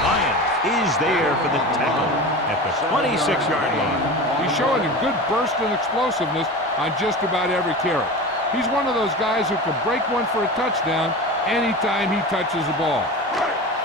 Lyons is there for the tackle at the 26-yard line. He's showing a good burst and explosiveness on just about every carry. He's one of those guys who can break one for a touchdown anytime he touches the ball.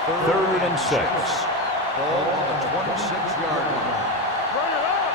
3rd and 6. Ball on the 26-yard line. Bring it up.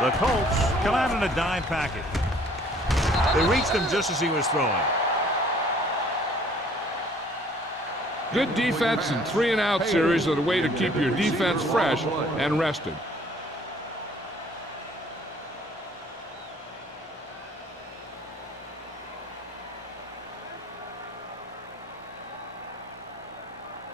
The Colts come out in a dime package. They reached him just as he was throwing. Good defense and 3-and-out series are the way to keep your defense fresh and rested.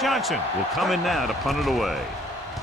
Johnson will come in now to punt it away.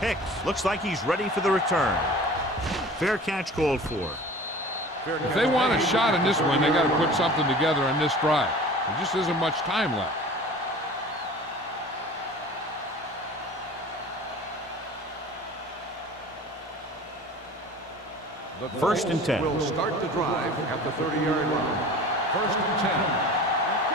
Hicks looks like he's ready for the return. Fair catch called for. If they want a shot in this one, they got to put something together on this drive. There just isn't much time left. The 1st and 10. Will start the drive at the 30-yard line. 1st and 10.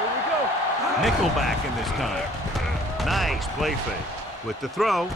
Here we go. Nickelback in this time. Nice play fake. With the throw.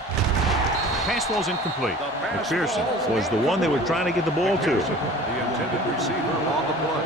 Pass ball's incomplete. McPherson was the one they were trying to get the ball to. The intended receiver on the play.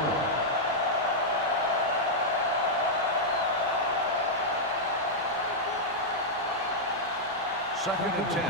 Second and 10.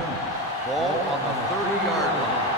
Ball on the 30-yard line.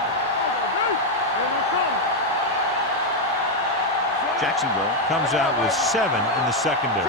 Jacksonville comes out with 7 in the secondary.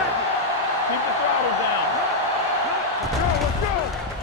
Keep the throttle down. Let's go.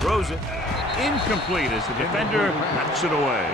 Throws it. Incomplete as the defender knocks it away.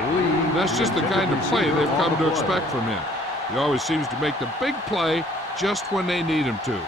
That's just the kind of play they've come to expect from him. He always seems to make the big play just when they need him to.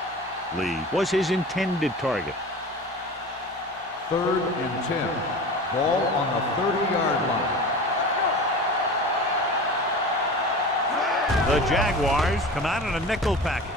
Lee was his intended target. 3rd and 10. Ball on the 30-yard line. The Jaguars come out in a nickel package.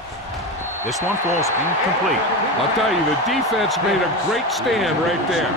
This one falls incomplete. I'll tell you, the defense made a great stand right there.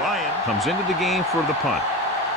Ryan comes into the game for the punt.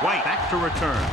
White back to return.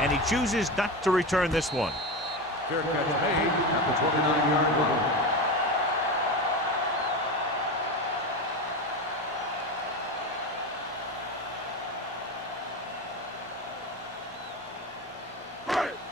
And he chooses not to return this one. Fair catch made at the 29-yard line.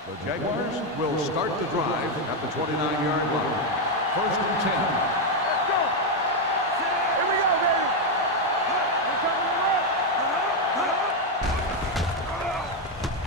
The Jaguars will start the drive at the 29-yard line. 1st and 10. Let's go. Here we go, baby. We're coming to work.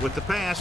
With the pass,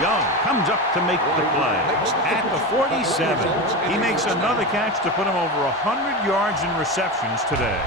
Young comes up to make the play. At the 47, he makes another catch to put him over 100 yards in receptions today.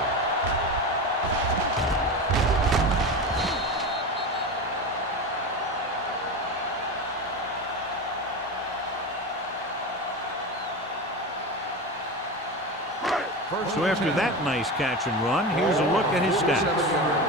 So after that nice catch and run, here's a look at his stats.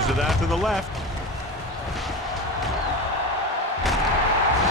Tosses it out to the left.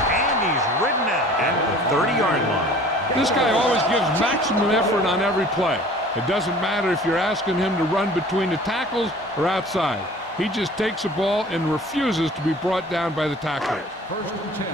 And he's ridden out at the 30-yard line. This guy always gives maximum effort on every play. It doesn't matter if you're asking him to run between the tackles or outside. He just takes the ball and refuses to be brought down by the tackler. First and 10.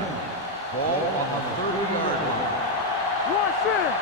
Ball on the 30-yard line. Watch it.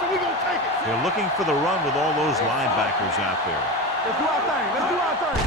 So we gonna take it. They're looking for the run with all those linebackers out there. Let's do our thing. Let's do our thing.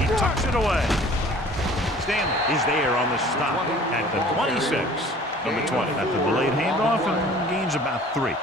He tucks it away. Stanley is there on the stop at the 26. Number 20 at the delayed handoff and gains about 3.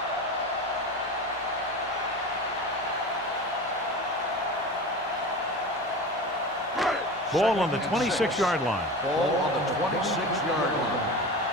Ball on the 26-yard line. Ball on the 26-yard line.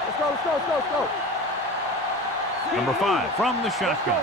Let's go, let's go, let's go, let's go. Number 5 from the shotgun.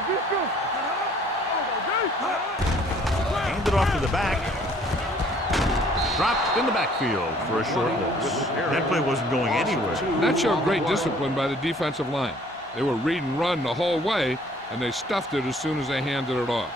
Handed off to the back. Dropped in the backfield for a short loss. That play wasn't going anywhere. That showed great discipline by the defensive line. They were read and run the whole way, and they stuffed it as soon as they handed it off.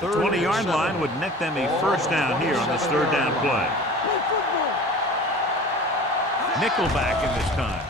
The 20-yard line would net them a first down here on this third down play. Nickelback in this time.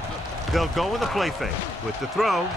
They'll go with a play fake. With the throw.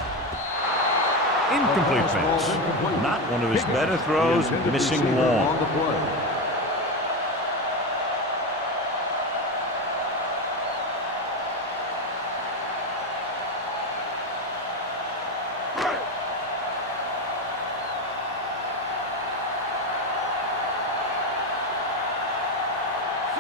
Incomplete pass. Not one of his better throws, missing long.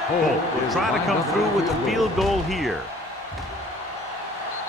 Will try to come through with the field goal here.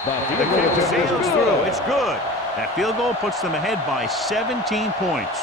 The kick sails through. It's good. That field goal puts them ahead by 17 points.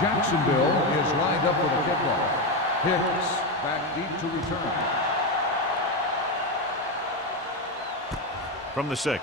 Jacksonville is lined up for the kickoff. Hicks back deep to return. From the 6.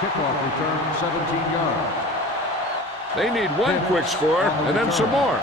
Kickoff return, 17 yards. They need one quick score and then some more.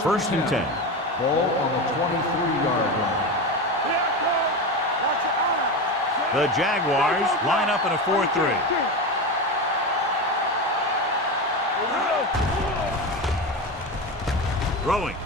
First and 10. Ball on the 23-yard line. The Jaguars line up in a 4-3. Throwing.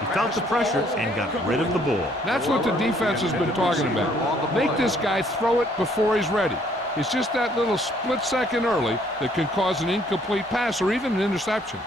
He felt the pressure and got rid of the ball. That's what the defense has been talking about. Make this guy throw it before he's ready. It's just that little split second early that can cause an incomplete pass or even an interception.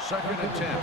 Second and 10.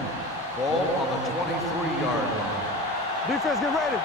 Ball on the 23-yard line. Defense, get ready.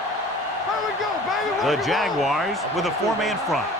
Here we go, baby. The Jaguars with a 4-man front.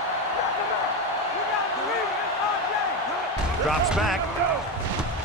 Drops back.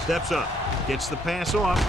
Steps up. Gets the pass off.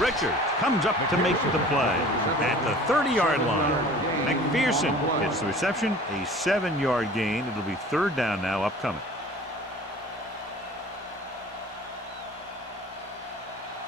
Richard comes up to make the play at the 30-yard line. McPherson gets the reception, a 7-yard gain. It'll be third down now upcoming.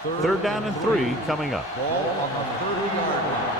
Third down and 3 coming up. Ball on the 30-yard line.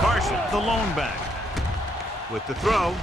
Carson, the lone back. With the throw.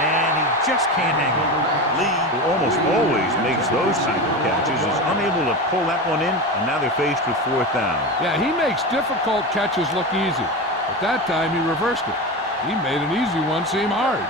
And he just can't hang on. Lee, who almost always makes those type of catches, is unable to pull that one in, and now they're faced with fourth down. Yeah, he makes difficult catches look easy. But that time he reversed it. He made an easy one seem hard.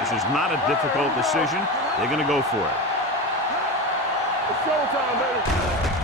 This is not a difficult decision. They're going to go for it.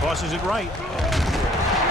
Tosses it right.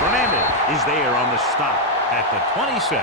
Fernandez is there on the stop at the 26.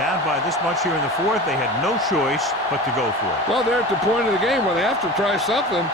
Down by this much here in the fourth, they had no choice but to go for it. Well, they're at the point of the game where they have to try something.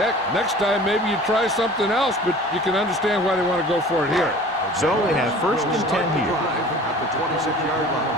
Heck, next time maybe you try something else, but you can understand why they want to go for it here. So they have first and 10 here. At the 26-yard line.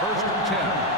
First and 10.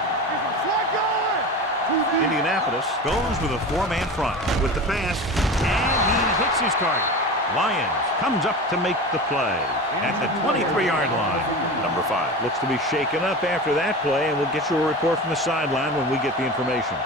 Indianapolis goes with a 4-man front with the pass, and he hits his target. Lyons comes up to make the play at the 23-yard line. Number 5 looks to be shaken up after that play, and we'll get you a report from the sideline when we get the information.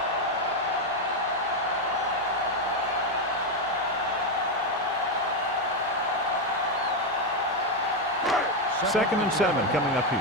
Second and 7 coming up here.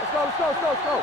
Let's go.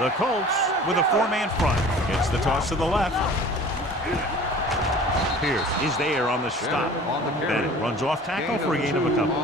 The Colts with a 4-man front. Gets the toss to the left. Pierce is there on the stop. Bennett runs off tackle for a gain of a couple.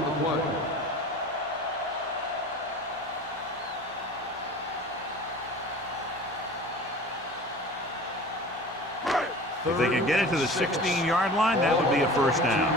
If they can get it to the 16-yard line, that would be a first down.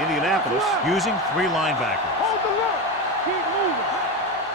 Indianapolis using 3 linebackers. Hold the look. Keep moving.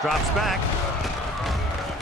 Drops back.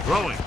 Throwing.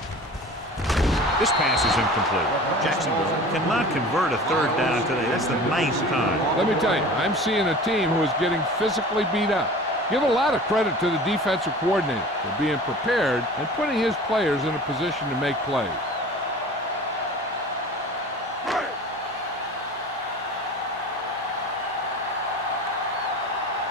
This pass is incomplete. Jacksonville cannot convert a 3rd down today. That's the 9th time. Let me tell you, I'm seeing a team who is getting physically beat up. Give a lot of credit to the defensive coordinator for being prepared and putting his players in a position to make plays.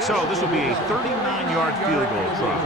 So this will be a 39-yard field goal try.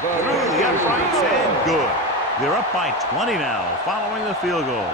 Through the uprights and good. They're up by 20 now following the field goal.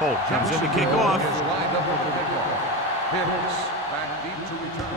Holt comes in to kick off. Lined up for the kickoff. Hicks back deep to return.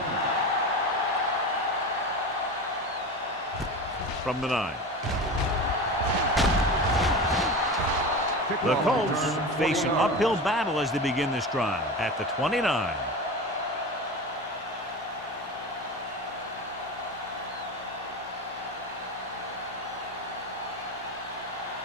From the 9. The Colts face an uphill battle as they begin this drive at the 29.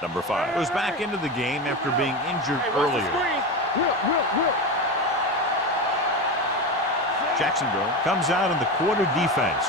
Number 5 goes back into the game after being injured earlier. Jacksonville comes out in the quarter defense.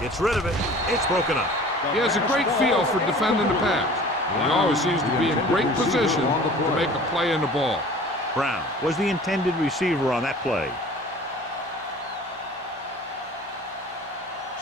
Gets rid of it. It's broken up. He has a great feel for defending the pass. And he always seems to be in great position to make a play in the ball. Brown was the intended receiver on that play.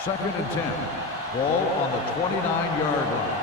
2nd and 10. Ball on the 29-yard line.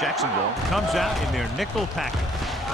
Jacksonville comes out in their nickel package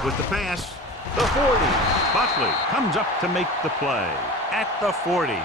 with the pass. The 40. Buckley comes up to make the play at the 40.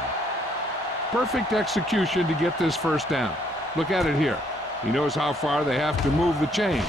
Perfect execution to get this first down. Look at it here. He knows how far they have to move the chain,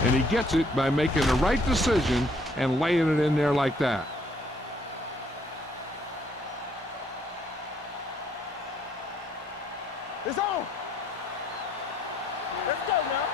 and he gets it by making the right decision and laying it in there like that. It's on. Let's go now.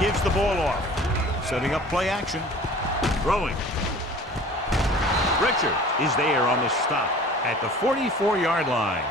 Gives the ball off. Setting up play action. Throwing. Richard is there on the stop at the 44-yard line.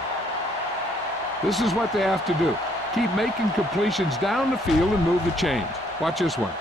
This is what they have to do. Keep making completions down the field and move the chains. Watch this one.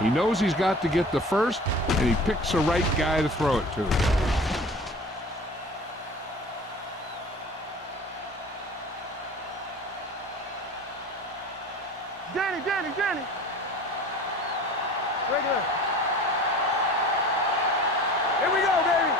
He knows he's got to get the first, and he picks the right guy to throw it to. Danny. Regular. Here we go, baby.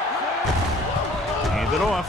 Hand it off.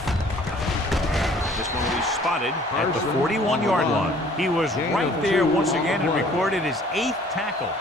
This one will be spotted at the 41-yard line. He was right there once again and recorded his 8th tackle.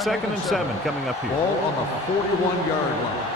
Second and 7 coming up here. Ball on the 41-yard line.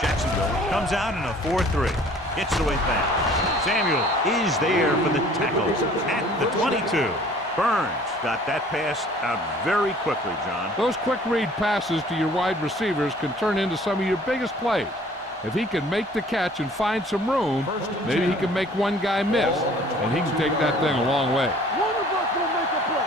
Jacksonville comes out in a 4-3. Gets the way back. Samuel is there for the tackle at the 22. Burns got that pass out very quickly, John. Those quick read passes to your wide receivers can turn into some of your biggest plays. If he can make the catch and find some room, maybe he can make one guy miss, and he can take that thing a long way. One of us will make a play.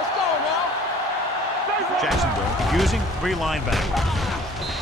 Let's go now. Jacksonville using 3 linebackers.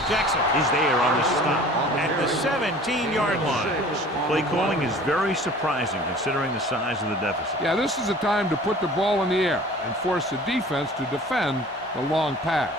Jackson is there on the stop at the 17-yard line. Play calling is very surprising considering the size of the deficit. Yeah, this is a time to put the ball in the air and force the defense to defend the long pass.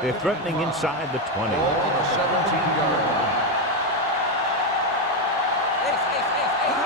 They're threatening inside the 20. Ball on the 17-yard line.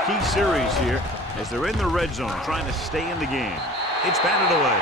Key series here as they're in the red zone trying to stay in the game. It's batted away.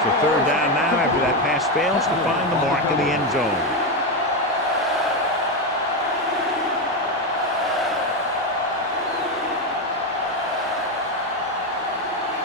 So third down now after that pass fails to find the mark in the end zone.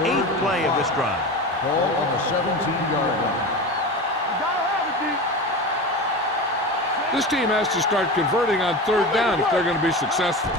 Eighth play of this drive. Ball on the 17-yard line. You gotta have it, D. This team has to start converting on third down if they're going to be successful.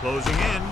Closing in.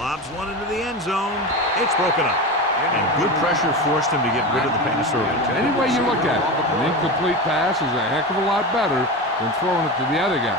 Lobs one into the end zone. It's broken up. And good pressure forced him to get rid of the pass early. Any way you look at it, an incomplete pass is a heck of a lot better than throwing it to the other guy.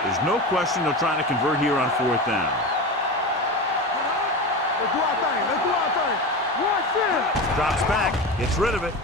There's no question they're trying to convert here on fourth down. Let's do our thing. Let's do our thing. Watch this. Drops back, gets rid of it.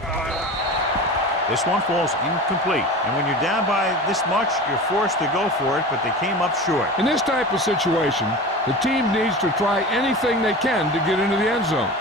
This one falls incomplete. And when you're down by this much, you're forced to go for it, but they came up short. In this type of situation, the team needs to try anything they can to get into the end zone.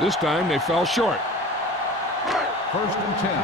This time, they fell short. First and 10.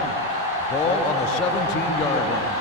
Ball on the 17-yard line.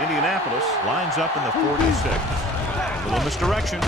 Indianapolis lines up in the 46. A little misdirection.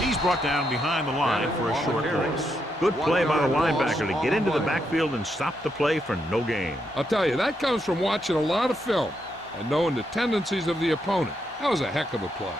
He's brought down behind the line for a short loss. Good play by the linebacker to get into the backfield and stop the play for no gain. I'll tell you, that comes from watching a lot of film and knowing the tendencies of the opponent. That was a heck of a play.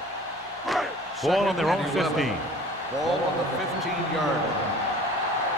Ball on their own 15. Ball on the 15-yard line.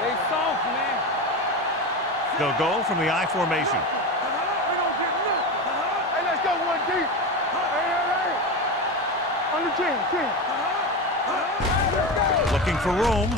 They soft, man. They'll go from the I formation. Hey, let's go one deep. Hey. On the 10. Looking for room.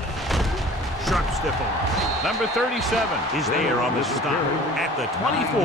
Sharp stiff arm. Number 37 is there on the stop at the 24.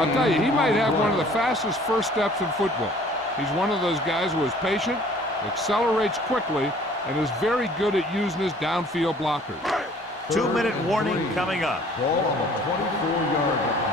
I'll tell you, he might have one of the fastest first steps in football. He's one of those guys who is patient, accelerates quickly, and is very good at using his downfield blockers. 2-minute warning coming up. Ball on the 24-yard line.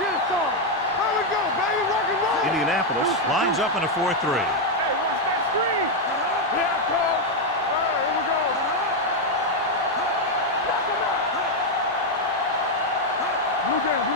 Get it, son. How we go, baby? Rock and roll. Indianapolis lines up in a 4-3. Hey, watch that screen. Yeah, Cole. All right, here we go. Lock him up. Blue down.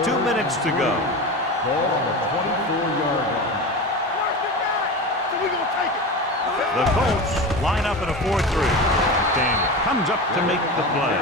Two minutes to go. Ball on the 24-yard line. Watch the back. So we gonna take it. The Colts line up in a 4-3. Daniel comes up to make the play.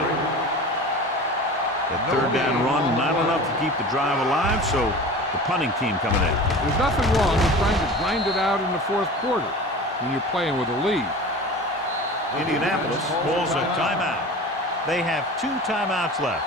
The third down run, not enough to keep the drive alive, so the punting team coming in. There's nothing wrong with trying to grind it out in the fourth quarter when you're playing with a lead. Indianapolis calls a timeout. They have 2 timeouts left.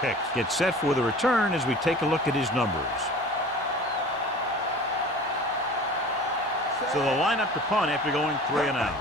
Hicks gets set for the return as we take a look at his numbers. So they'll line up to punt after going 3 and out.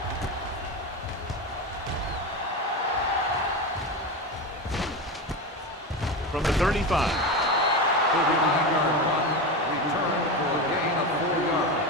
From the 35. 39-yard punt. Return for a gain of 4 yards.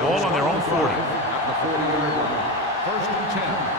Ball on their own 40. At the 40-yard line. First and 10.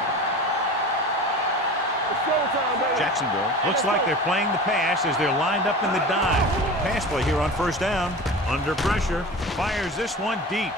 Jacksonville looks like they're playing the pass as they're lined up in the dime. Pass play here on first down. Under pressure. Fires this one deep.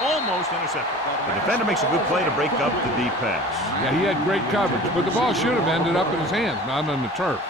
Almost intercepted. The defender makes a good play to break up the deep pass. Yeah, he had great coverage, but the ball should have ended up in his hands, not on the turf.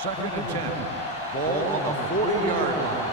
Second and 10. Ball on the 40-yard line.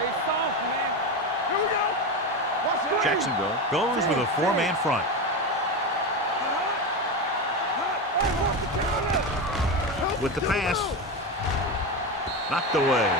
They soft, man. Here we go. Watch the Jacksonville goes with a 4-man front. with the pass. Knocked away.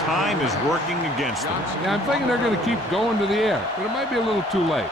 Time is working against them. Yeah, I'm thinking they're going to keep going to the air, but it might be a little too late.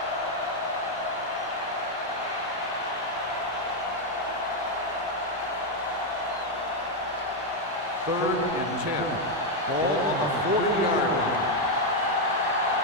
Third and 10. Ball on the 40-yard line.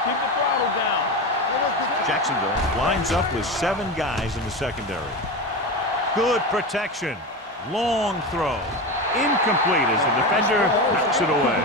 Keep the throttle down. Jacksonville lines up with 7 guys in the secondary. Good protection. Long throw. Incomplete as the defender knocks it away.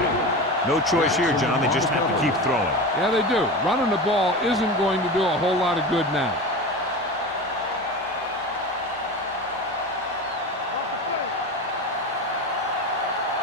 No choice here, John. They just have to keep throwing. Yeah, they do. Running the ball isn't going to do a whole lot of good now.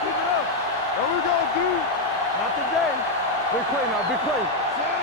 Keep it up. There we go, dude. Not today. Big play now, big play.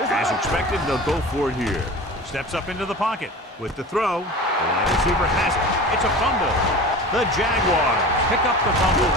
As expected, they'll go for it here. Steps up into the pocket with the throw. The wide receiver has it. It's a fumble. The Jaguars pick up the fumble.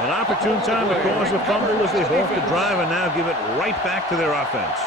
An opportune time to cause a fumble as they halt the drive and now give it right back to their offense.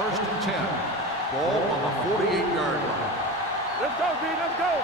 First and 10. Ball on the 48-yard line. Let's go, D. Let's go.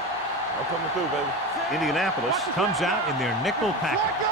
I'm coming through, baby. Indianapolis comes out in their nickel package.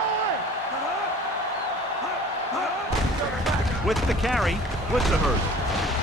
With the carry, with the hurdle.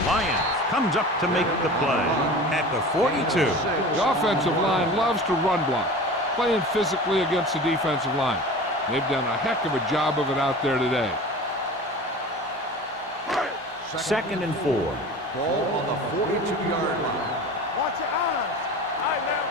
Lyons comes up to make the play at the 42. The offensive line loves to run block, playing physically against the defensive line. They've done a heck of a job of it out there today. Second and 4. Ball on the 42-yard line. Watch your eyes. All right, now.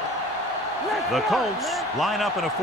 Let's The go, Colts man. line up in a 4-3.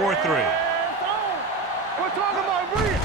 We're talking about brilliant.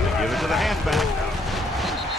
They give it to the halfback.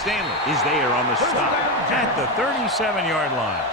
Stanley is there on the stop at the 37-yard line.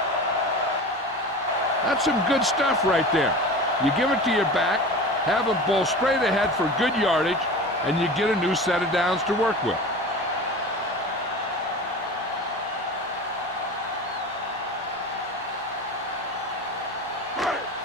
That's some good stuff right there. You give it to your back, have him pull straight ahead for good yardage, and you get a new set of downs to work with.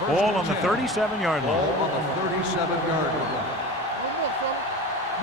Ball on the 37-yard Ball line. on the 37-yard line.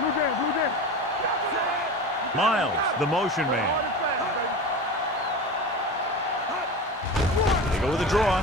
Blue down, blue down. Miles, the motion man. They go with a draw.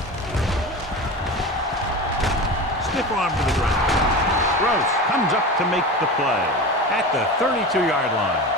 Stiff arm to the ground. Gross comes up to make the play at the 32-yard line.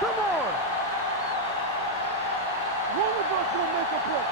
Come on! One of us will make a play.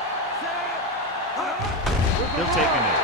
Still taking it.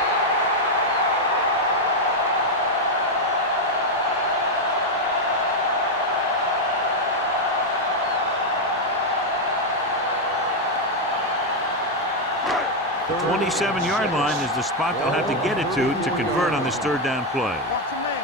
The 27-yard line is the spot they'll have to get it to convert on this third down play. Watch your man.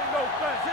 Ain't no fence.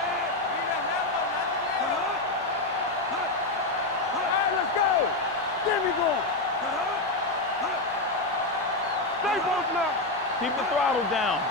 All right, let's go. Give me one. Stay both now. Keep the throttle down.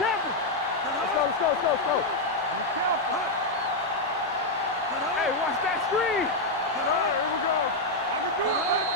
Temper. Let's go, let's go, let's go, let's go. Be careful. Hey, watch that screen. All right, here we go. I can do it.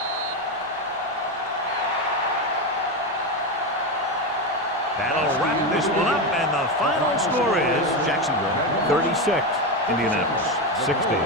That'll wrap this one up, and the final score is Jacksonville 36, Indianapolis 16.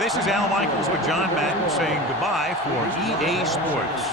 This is Al Michaels with John Madden saying goodbye for EA Sports.